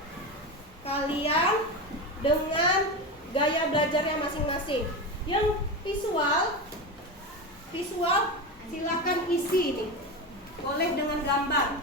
kalian dengan gaya belajarnya masing-masing. Yang visual silakan isi ini. Boleh dengan gambar.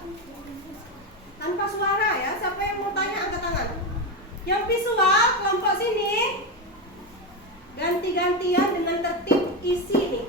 Tanpa suara ya. Siapa yang mau tanya angkat tangan. Yang visual kelompok sini ganti-gantian dengan tertib isi nih.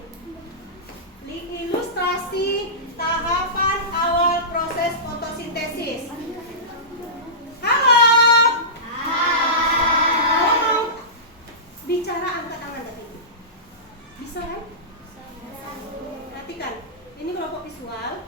Ilustrasi tahapan awal proses fotosintesis. Halo. Kalau mau bicara angkat tangan tadi. Bisa kan? Perhatikan. Ini kelompok visual.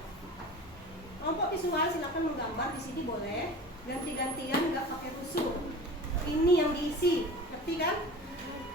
Kelompok visual silakan menggambar di sini boleh. Ganti-gantian nggak pakai rusuh. Ini yang diisi, ngerti kan?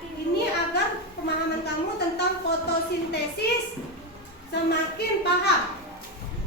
Ini agar pemahaman kamu tentang fotosintesis semakin paham.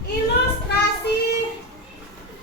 Ilustrasi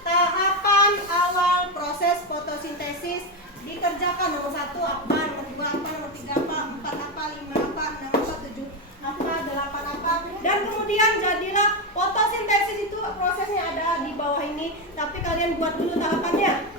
tahapan awal proses fotosintesis dikerjakan. Nomor 1 apa, nomor 2 apa, nomor 3 apa, 4 apa, 5 apa, 6 apa, 7 apa, 8 apa. Dan kemudian jadilah fotosintesis itu prosesnya ada di bawah ini. Tapi kalian buat dulu tahapannya.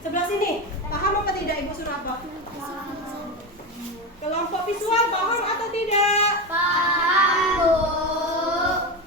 Sebelah sini, paham apa tidak Ibu Surapa? Kelompok visual paham atau tidak? Paham, Bu.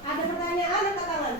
Ada pertanyaan angkat tangan.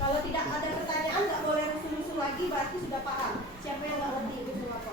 Kalau tidak ada pertanyaan nggak boleh rusuh-rusuh lagi, berarti sudah paham. Siapa yang nggak ngerti Ibu Surapa?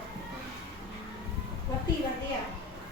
Ngerti berarti ya?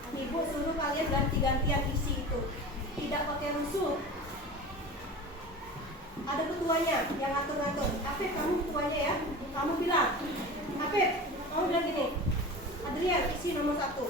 Ibu suruh kalian ganti-gantian isi itu. Tidak pakai rusuh. Ada ketuanya yang ngatur-ngatur. Afif, kamu ketuanya ya. Kamu bilang, Afif, kamu bilang gini, Adrian isi nomor 1.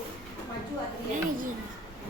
Maju Adrian.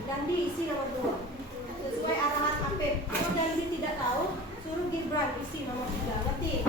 Dan diisi nomor 2. Sesuai arahan Afif. Kalau Dandi tidak tahu, suruh Gibran isi nomor 3. Ngerti?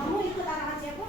Kamu ikut arahan siapa?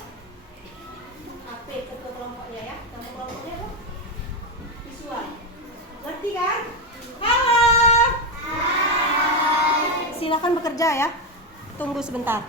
Afif, ketua kelompoknya ya. Nama kelompoknya apa? Visual. Ngerti kan? Halo. Silakan bekerja ya. Tunggu sebentar.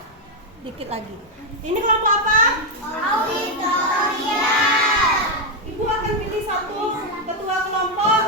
Dikit lagi. Ini kelompok apa? Auditoria. Ibu akan pilih satu ketua kelompok.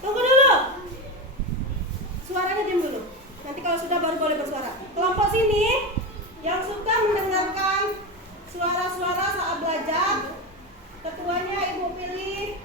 Tunggu dulu. Suaranya diam dulu. Nanti kalau sudah baru boleh bersuara. Kelompok sini yang suka mendengarkan suara-suara saat belajar. Ketuanya Ibu pilih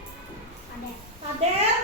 Adel.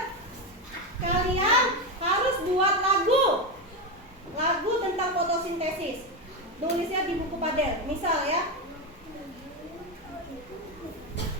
Kalian harus buat lagu tentang fotosintesis. Tulisnya di buku Padel. Misal ya,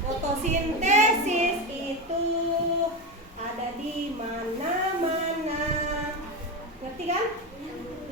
fotosintesis itu ada di mana-mana. Ngerti kan?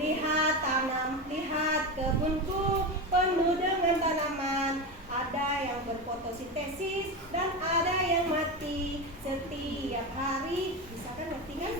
Lihat kebunku penuh dengan tanaman. Ada yang berfotosintesis dan ada yang mati setiap hari. Bisa kan? Ngerti kan?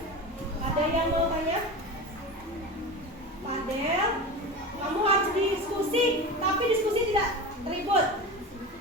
Ada yang mau tanya? Padel, kamu harus diskusi, tapi diskusi tidak ribut.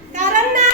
Karena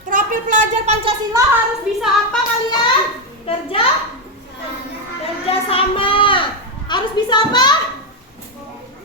profil pelajar Pancasila harus bisa apa kalian? Kerja sama. Harus bisa apa?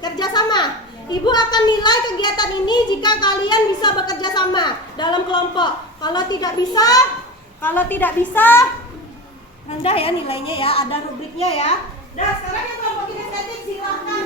Kerja sama. Ibu akan nilai kegiatan ini jika kalian bisa bekerja sama dalam kelompok. Kalau tidak bisa, rendah ya nilainya ya, ada rubriknya ya. Nah, sekarang yang kelompok kinestetik silahkan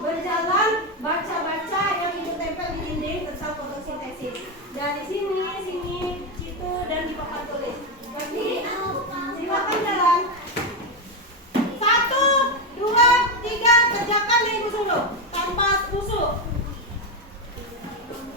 berjalan, baca-baca yang Ibu tempel di dinding tentang fotosintesis. Dari sini, situ, dan di papan tulis. Berarti silakan jalan. 1, 2, 3, kerjakan yang Ibu suruh tanpa rusuh.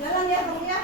Jalan ya, Bang ya.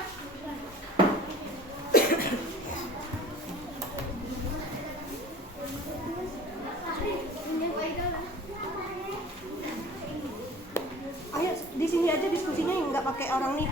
Ayo di sini aja diskusinya, nggak pakai orang nih.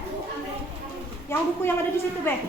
Yang buku yang ada di situ, Beh.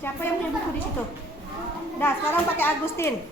Siapa yang punya buku di situ? Nah, sekarang pakai Agustin.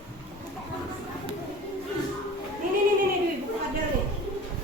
Ini buku ada nih.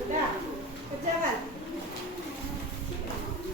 Udah, kerjakan.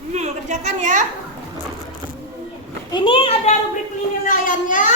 Kerjakan ya. Ini ada rubrik penilaiannya.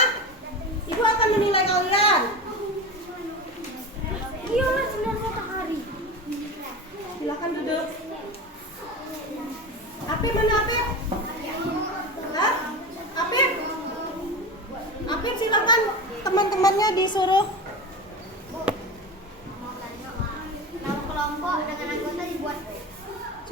Ibu akan menilai kalian. Iya,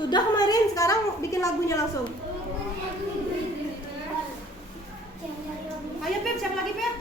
Sudah kemarin, sekarang bikin lagunya langsung. Ayo Pep, siapa lagi Pep?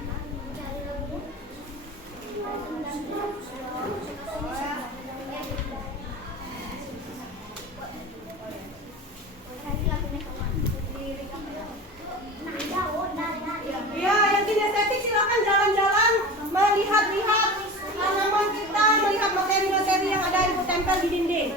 Iya, yang kinestetik silakan jalan-jalan, melihat-lihat tanaman kita, melihat materi-materi yang ada yang tempel di dinding.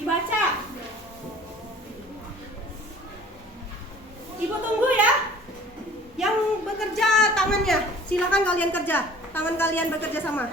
Dibaca. Ibu tunggu ya. Yang bekerja tangannya, silakan kalian kerja. Tangan kalian bekerja sama.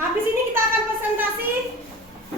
Habis ini kita akan presentasi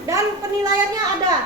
dan penilaiannya ada.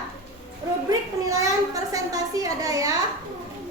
Rubrik penilaian presentasi ada ya.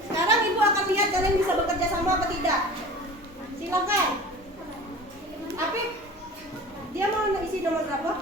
Sekarang ibu akan lihat kalian bisa bekerja sama apa tidak. Silakan. Apip, dia mau isi nomor berapa?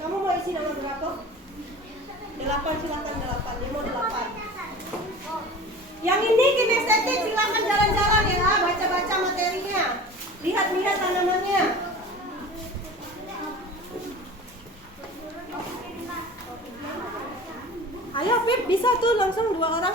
Kamu mau isi nomor berapa? 8, silakan 8. Dia mau 8. Yang ini kinestetik, silakan jalan-jalan ya, baca-baca materinya. Lihat-lihat tanamannya. Ayo Pip, bisa tuh langsung 2 orang.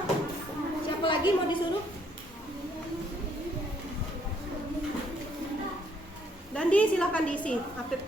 Siapa lagi mau disuruh? Dandi silakan diisi. Apip.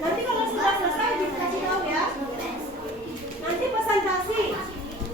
Nanti kalau sudah selesai dikasih tahu ya. Nanti presentasi.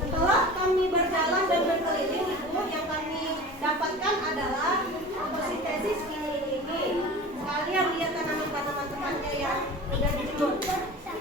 Setelah kami berjalan dan berkeliling ibu, yang kami dapatkan adalah fotosintesis ini. Kalian lihat tanaman-tanaman temannya yang udah dijemur.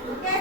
Oke?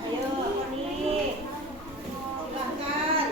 Ayo Oni, silahkan.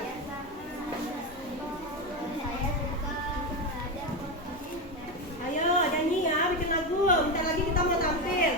Ayo nyanyi ya, bikin lagu. Bentar lagi kita mau tampil.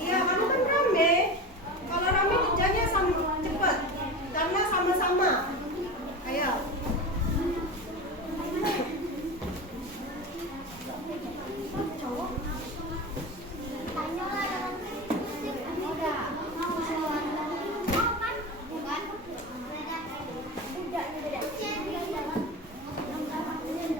Iya, kamu kan rame. Kalau rame kerjanya cepet, karena sama-sama. Ayo.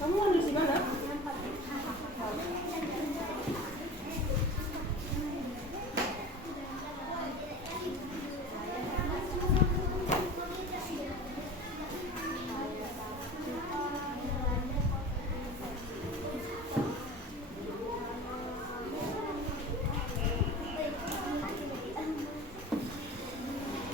Kamu mau di mana?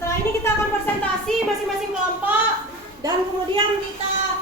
Setelah ini kita akan presentasi masing-masing kelompok dan kemudian kita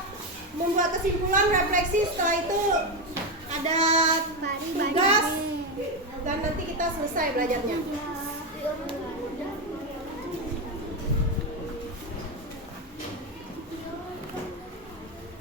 membuat kesimpulan refleksi. Setelah itu ada tugas dan nanti kita selesai belajarnya.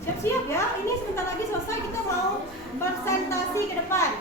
Siap-siap ya, ini sebentar lagi selesai, kita mau presentasi ke depan.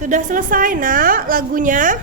Sudah selesai nak lagunya.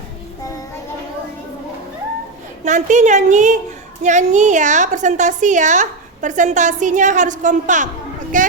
Nanti nyanyi ya, presentasi ya. Presentasinya harus kompak, oke?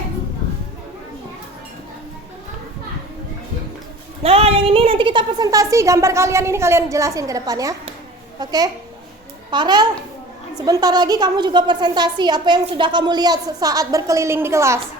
Nah, yang ini nanti kita presentasi gambar kalian ini kalian jelasin ke depan ya. Oke? Farel, Sebentar lagi kamu juga presentasi apa yang sudah kamu lihat saat berkeliling di kelas.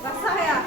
Basah ya?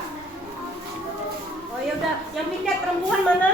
Oh ya udah, yang piket perempuan mana?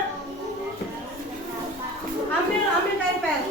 Ambil kain pen.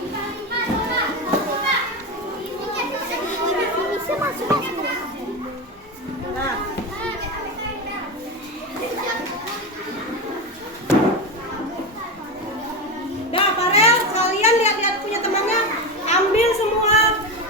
Nah. Dah, Farel, kalian lihat-lihat punya temannya, ambil semua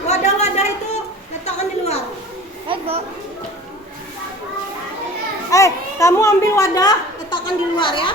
wadah-wadah itu, letakkan di luar. Kamu ambil wadah, letakkan di luar ya.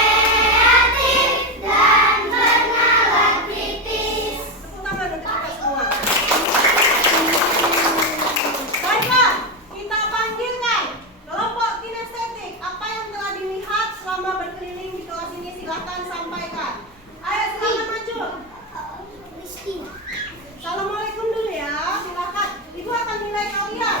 Assalamualaikum dulu ya, silakan. Ibu akan nilai kalian.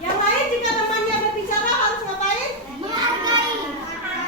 Yang lain jika temannya berbicara harus ngapain? Menghargai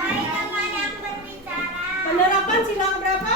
teman yang berbicara. Penerapan sila berapa?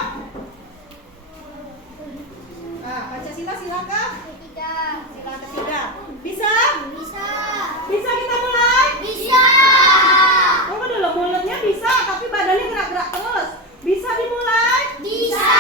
Pancasila sila Ketiga. sila ketiga. Bisa? Bisa. Bisa kita mulai? Bisa. Tunggu dulu, mulutnya bisa, tapi badannya gerak-gerak terus. Bisa dimulai? Bisa.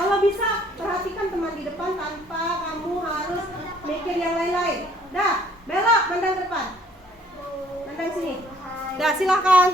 Kalau bisa, perhatikan teman di depan tanpa kamu harus mikir yang lain-lain. Dah, belok, pandang depan. Pandang sini. Dah, silakan.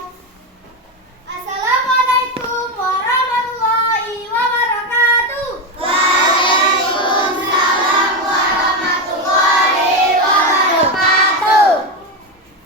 Assalamualaikum warahmatullahi wabarakatuh. Waalaikumsalam warahmatullahi wabarakatuh.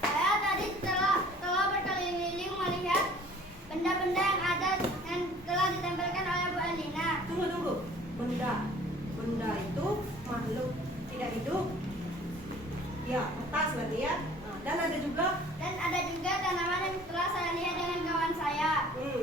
Saya tadi telah berkeliling melihat benda-benda yang ada yang telah ditempelkan oleh Bu Alina. Tunggu. Benda itu makhluk tidak hidup. Ya, kertas berarti ya. Dan ada juga. Dan ada juga tanaman yang telah saya lihat dengan kawan saya.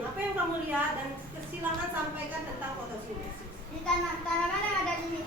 Apa yang kamu lihat dan silakan sampaikan tentang fotosintesis. Di tanaman yang ada di sini,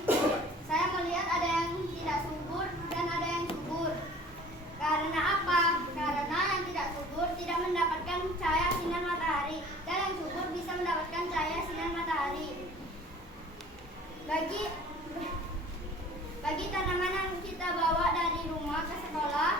saya melihat ada yang tidak subur dan ada yang subur. Karena apa? Karena yang tidak subur tidak mendapatkan cahaya sinar matahari, dan yang subur bisa mendapatkan cahaya sinar matahari. Bagi tanaman yang kita bawa dari rumah ke sekolah,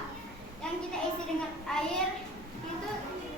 yang kita isi dengan air, itu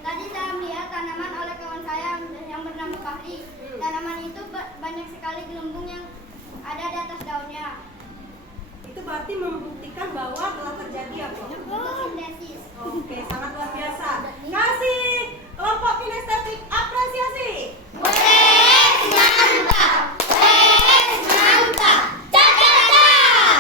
tadi saya melihat tanaman oleh kawan saya yang bernama Fahri. Tanaman itu banyak sekali gelembung yang ada di atas daunnya. Itu berarti membuktikan bahwa telah terjadi apa? Fotosintesis. Oke, sangat luar biasa. Kasih kelompok kinestetik apresiasi.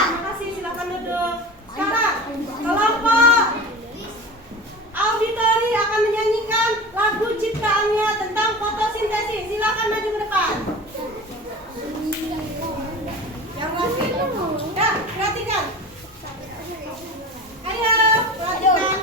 Terima kasih, silakan duduk. Sekarang kelompok auditori akan menyanyikan lagu ciptaannya tentang fotosintesis. Silakan maju ke depan. Yang rapi. Dah, perhatikan. Ayo, perhatikan.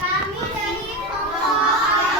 Kami dari kelompok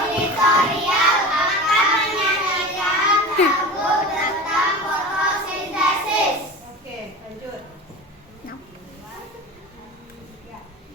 auditorial akan menyanyikan lagu tentang fotosintesis. Oke, lanjut.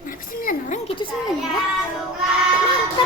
Kenapa 9 orang gitu sih? Saya suka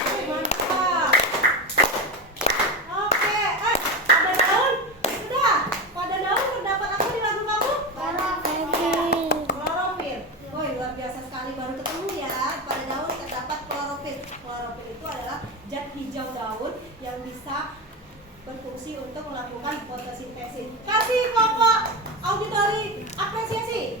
berfungsi untuk melakukan fotosintesis. Kasih kelompok auditori apresiasi.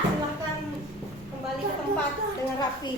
Silahkan kembali ke tempat dengan rapi.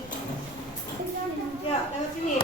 Ya, lewat sini.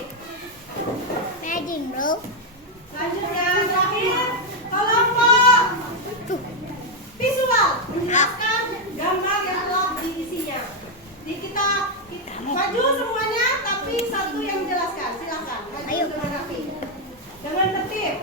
Selanjutnya terakhir kelompok visual menjelaskan gambar yang telah diisinya. Jadi kita maju semuanya, tapi satu yang menjelaskan. Silakan maju dengan rapi, dengan tertib.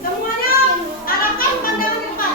Semuanya arahkan pandangan ke depan.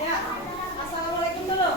Ya, assalamualaikum dulu.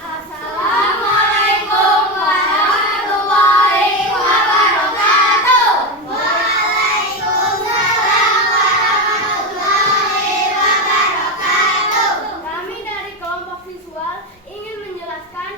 Assalamualaikum warahmatullahi wabarakatuh. Waalaikumsalam warahmatullahi wabarakatuh. Kami dari kelompok visual ingin menjelaskan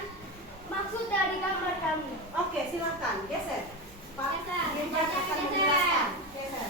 maksud dari gambar kami. Oke, silakan geser. Pak, Geser. Dirjen akan menjelaskan. Geser.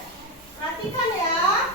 Perhatikan ya.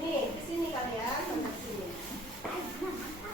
Nih, ke sini kalian, sampai sini.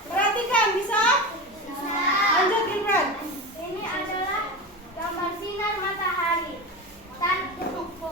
Perhatikan, bisa? Lanjut, Gibran. Ini adalah gambar sinar matahari.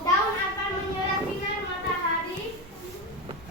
Daun akan menyerap sinar matahari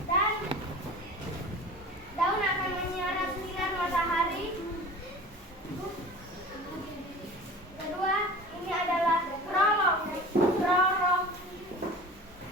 dan daun akan menyerap sinar matahari. Kedua, ini adalah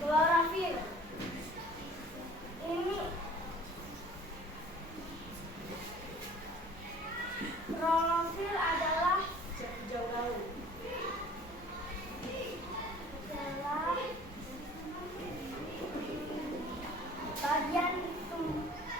klorofil. Ini klorofil adalah Jauh-jauh.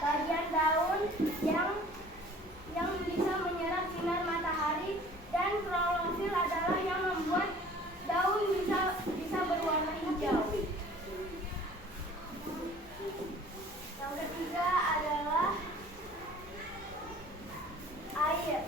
bagian daun yang bisa menyerap sinar matahari, dan klorofil adalah yang membuat daun bisa berwarna hijau. Yang ketiga adalah air.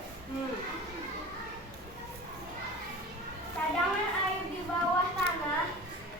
Cadangan air di bawah tanah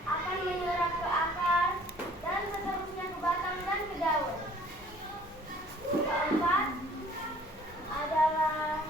akan menyerap ke akar dan seterusnya ke batang dan ke daun. Keempat adalah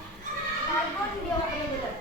karbon dioksida.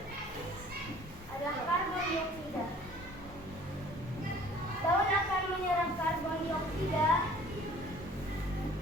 Daun akan menyerap karbon dioksida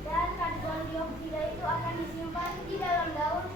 dan karbon dioksida itu akan disimpan di dalam daun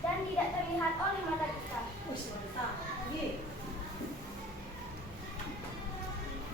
dan tidak terlihat oleh mata kita. Mantap. Lagi.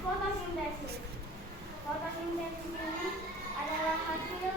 Fotosintesis. Fotosintesis ini adalah hasil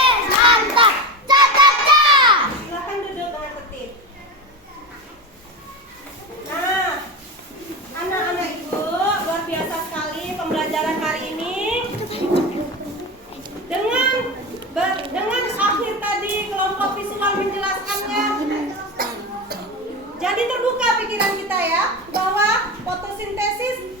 Jadi terbuka pikiran kita ya, bahwa fotosintesis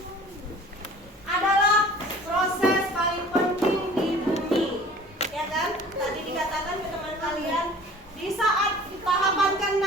adalah proses paling penting di bumi. Ya kan? Tadi dikatakan ke teman kalian, di saat tahapan ke-6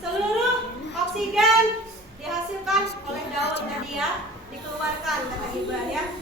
seluruh oksigen dihasilkan oleh daun tadi ya, dikeluarkan kata Gibran ya.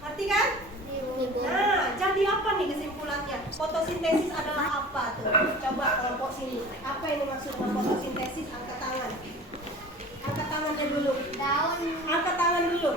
Ngerti kan? Nah, jadi apa nih kesimpulannya? Fotosintesis adalah apa tuh? Coba kelompok sini. Apa ini maksudnya fotosintesis? Angkat tangan. Angkat tangannya dulu. Daun. Angkat tangan dulu.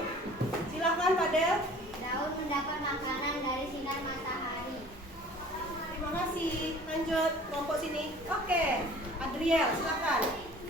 Silakan Padel. Daun mendapat makanan dari sinar matahari. Terima kasih. Lanjut kelompok sini. Oke. Adriel, silakan.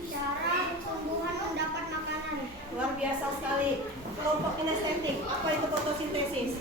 Cara tumbuhan mendapat makanan. Luar biasa sekali. Kelompok kinestetik. Apa itu fotosintesis?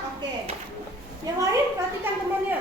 Oke. Yang lain perhatikan temannya.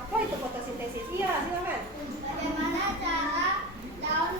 Apa itu fotosintesis? Iya, silakan. Bagaimana cara daun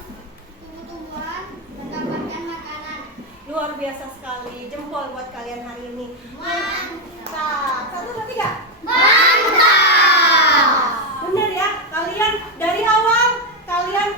tumbuh-tumbuhan mendapatkan makanan? Luar biasa sekali. Jempol buat kalian hari ini. Mantap. 1, 2, 3. Mantap. Benar ya, kalian dari awal kalian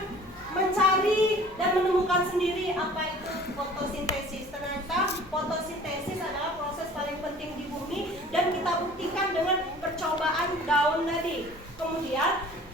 mencari dan menemukan sendiri apa itu fotosintesis. Ternyata fotosintesis adalah proses paling penting di bumi dan kita buktikan dengan percobaan daun tadi. Kemudian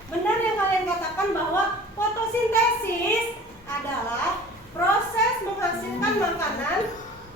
benar yang kalian katakan bahwa fotosintesis adalah proses menghasilkan makanan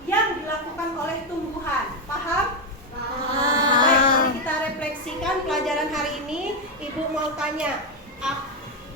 yang dilakukan oleh tumbuhan. Paham? Baik, mari kita refleksikan pelajaran hari ini. Ibu mau tanya,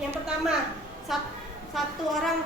yang pertama, satu orang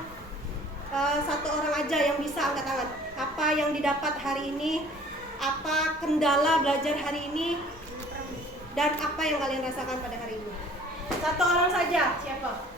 aja yang bisa angkat tangan. Apa yang didapat hari ini? Apa kendala belajar hari ini? Dan apa yang kalian rasakan pada hari ini? Satu orang saja, siapa?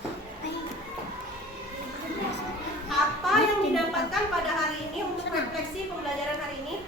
Apa yang didapatkan pada hari ini untuk refleksi pembelajaran hari ini?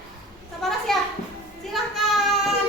Siapa ya? Silakan.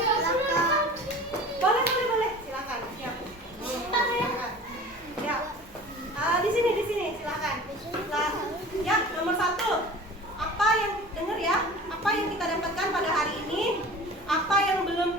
Boleh. Silakan. Siap. Ya. Di sini. Silakan. Ya, nomor 1. Apa yang dengar ya? Apa yang kita dapatkan pada hari ini? Apa yang belum?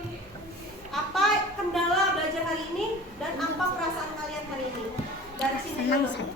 Apa kendala belajar hari ini? Dan apa perasaan kalian hari ini? Dari sini dulu.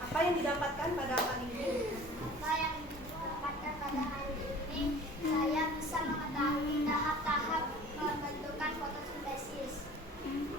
Apa yang didapatkan pada hari ini? Apa yang didapatkan pada hari ini? Saya bisa mengetahui tahap-tahap pembentukan fotosintesis.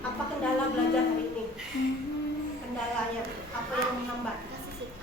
Apa kendala belajar hari ini? Kendalanya apa yang menghambat?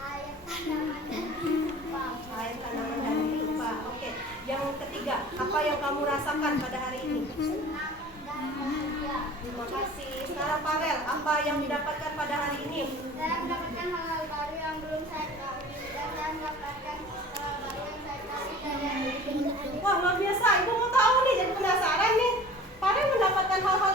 Air, tanaman, dan lupa. Air, tanaman, dan lupa. Oke. Yang ketiga, apa yang kamu rasakan pada hari ini? Senang dan bahagia. Terima kasih. Sekarang Pavel, apa yang didapatkan pada hari ini? Saya mendapatkan hal-hal baru yang belum saya ketahui dan saya mendapatkan hal baru yang saya ketahui dari ini. Wah, luar biasa. Ibu mau tahu nih, jadi penasaran nih. Pavel mendapatkan hal-hal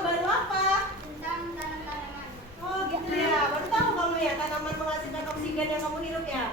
baru apa? Tentang tanam-tanaman. Oh gitu ya, baru tahu kamu ya tanaman menghasilkan oksigen yang kamu hirup ya.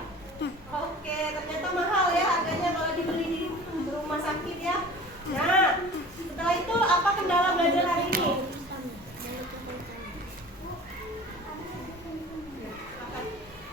Oke, ternyata mahal ya harganya kalau dibeli di rumah sakit ya. Nah, setelah itu apa kendala belajar hari ini?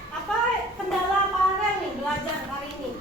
Apa kendala Pavel nih belajar hari ini?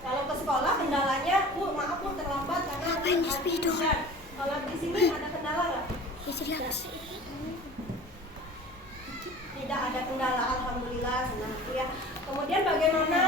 Kalau ke sekolah kendalanya, maaf terlambat karena hujan. Kalau di sini ada kendala nggak? Tidak ada kendala, alhamdulillah, senang ya. Kemudian bagaimana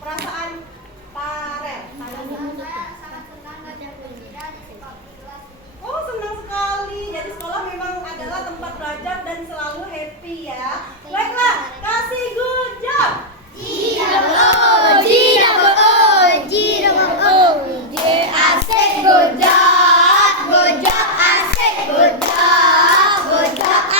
perasaan Pavel? Saya sangat senang belajar berbicara di sekolah kelas ini. Oh, senang sekali. Jadi sekolah memang adalah tempat belajar dan selalu happy ya. Baiklah, kasih good job. Terima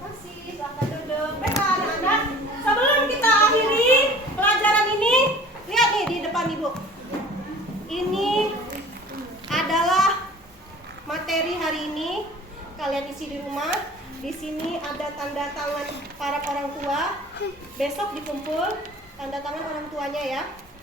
kasih, silakan duduk. Baiklah anak-anak, sebelum kita akhiri pelajaran ini, lihat nih di depan ibu. Ini adalah materi hari ini. Kalian isi di rumah. Di sini ada tanda tangan para orang tua. Besok dikumpul tanda tangan orang tuanya ya.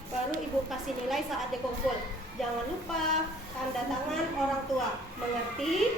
Baru ibu kasih nilai saat dikumpul. Jangan lupa tanda tangan orang tua. Mengerti?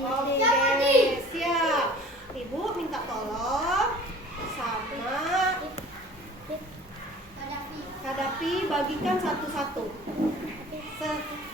Oke, siap. Ibu minta tolong sama Kadapi dibagikan satu-satu.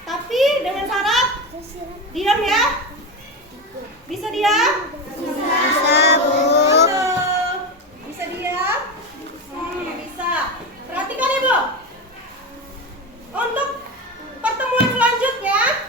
Tapi dengan syarat diam ya. Bisa diam? Bisa, Bu. Halo. Bisa diam? Bisa. Perhatikan Ibu. Untuk pertemuan selanjutnya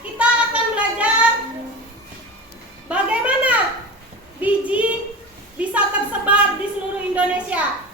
kita akan belajar bagaimana biji bisa tersebar di seluruh Indonesia.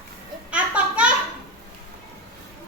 Apakah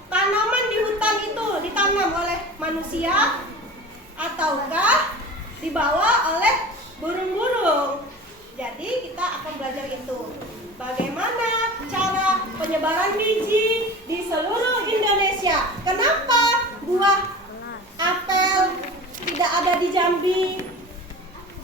tanaman di hutan itu ditanam oleh manusia ataukah dibawa oleh burung-burung? Jadi kita akan belajar itu. Bagaimana cara penyebaran biji di seluruh Indonesia? Kenapa buah apel tidak ada di Jambi?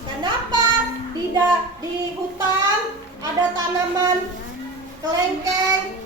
Kenapa tidak di hutan ada tanaman kelengkeng?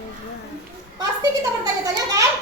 Pasti kita bertanya-tanya kan?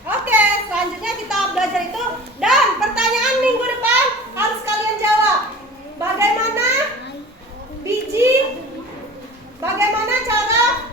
Oke, selanjutnya kita belajar itu. Dan pertanyaan minggu depan harus kalian jawab. Bagaimana biji? Bagaimana cara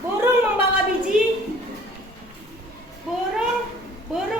burung membawa biji? Burung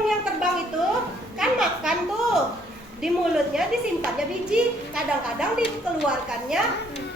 yang terbang itu kan makan tuh. Di mulutnya disimpannya biji. Kadang-kadang dikeluarkannya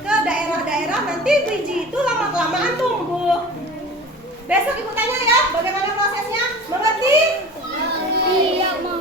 ke daerah-daerah, nanti biji itu lama-kelamaan tumbuh. Besok Ibu tanya ya, bagaimana prosesnya? Mengerti?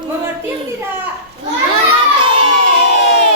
Mengerti tidak?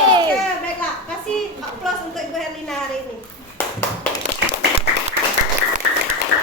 Oke, baiklah. Kasih aplaus untuk Ibu Herlina hari ini.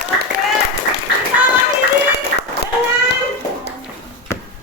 Oke,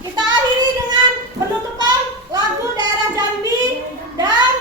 kita akhiri dengan penutupan lagu daerah Jambi dan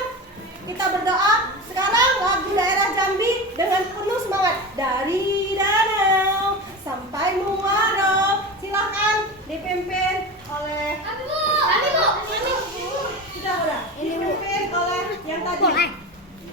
kita berdoa. Sekarang lagu daerah Jambi dengan penuh semangat. Dari danau sampai Muaro. Silakan dipimpin oleh Sudah. Dipimpin oleh yang tadi.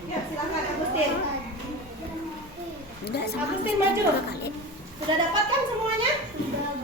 Ya, silakan Agustin. Agustin maju. Sudah dapat kan semuanya?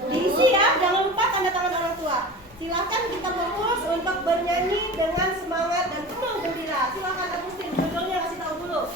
Diisi ya, jangan lupa tanda tangan orang tua. Silakan kita fokus untuk bernyanyi dengan semangat dan penuh gembira. Silakan Agustin, judulnya kasih tahu dulu.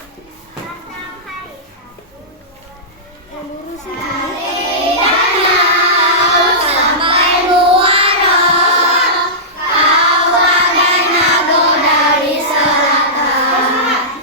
Dari danau sampai Muaro, kau bagai naga dari selatan.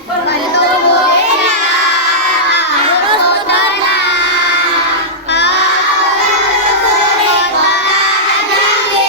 Bertubuh indah, terus tenang, kau menyusuri kota Jambi.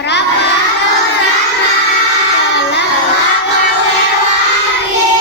Berapa orang telah kau lewati,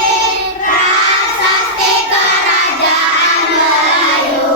prasasti kerajaan Melayu.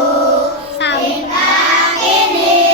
Hingga kini,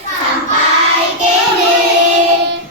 sampai kini,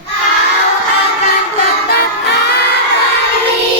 kau akan tetap abadi.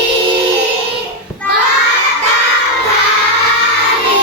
Batanghari,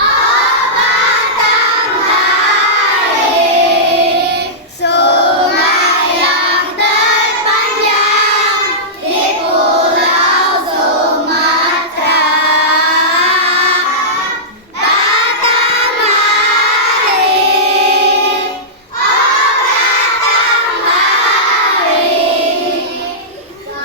oh Batanghari, sungai yang terpanjang di Pulau Sumatera.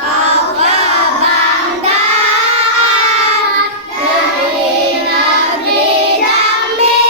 Kau kebanggaan dari negeri Jambi.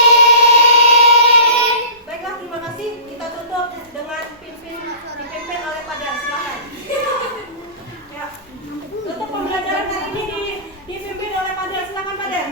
Baiklah, terima kasih. Kita tutup dengan dipimpin oleh Padar. Silakan. Ya. Tutup pembelajaran hari ini dipimpin oleh Padar. Silakan Padar.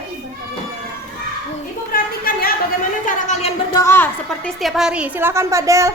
Ibu perhatikan ya bagaimana cara kalian berdoa seperti setiap hari. Silakan Padel.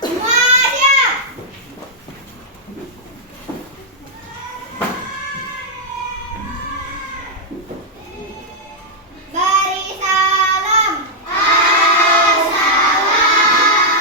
Semua siap. Beri salam. Assalamualaikum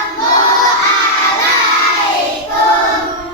warahmatullahi wabarakatuh.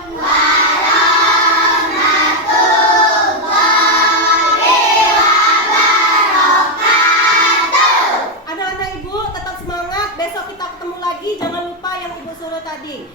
Anak-anak Ibu tetap semangat. Besok kita ketemu lagi. Jangan lupa yang Ibu suruh tadi.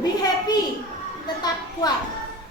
Be happy. Tetap kuat.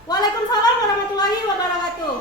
Waalaikumsalam warahmatullahi wabarakatuh.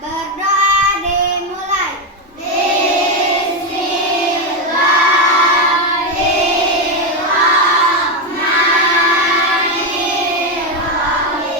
Berdoa dimulai. Bismillahirrahmanirrahim.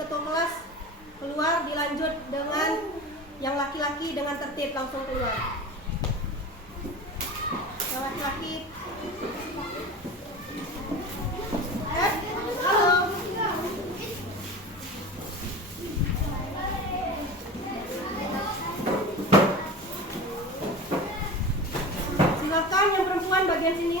Silakan yang perempuan bagian sini.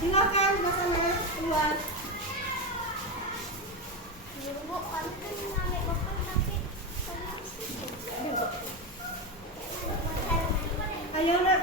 Silakan ke sana keluar. Ayo nak.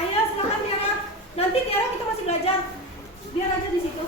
Ayo silakan Tiara. Nanti Tiara kita masih belajar. Biar aja di situ.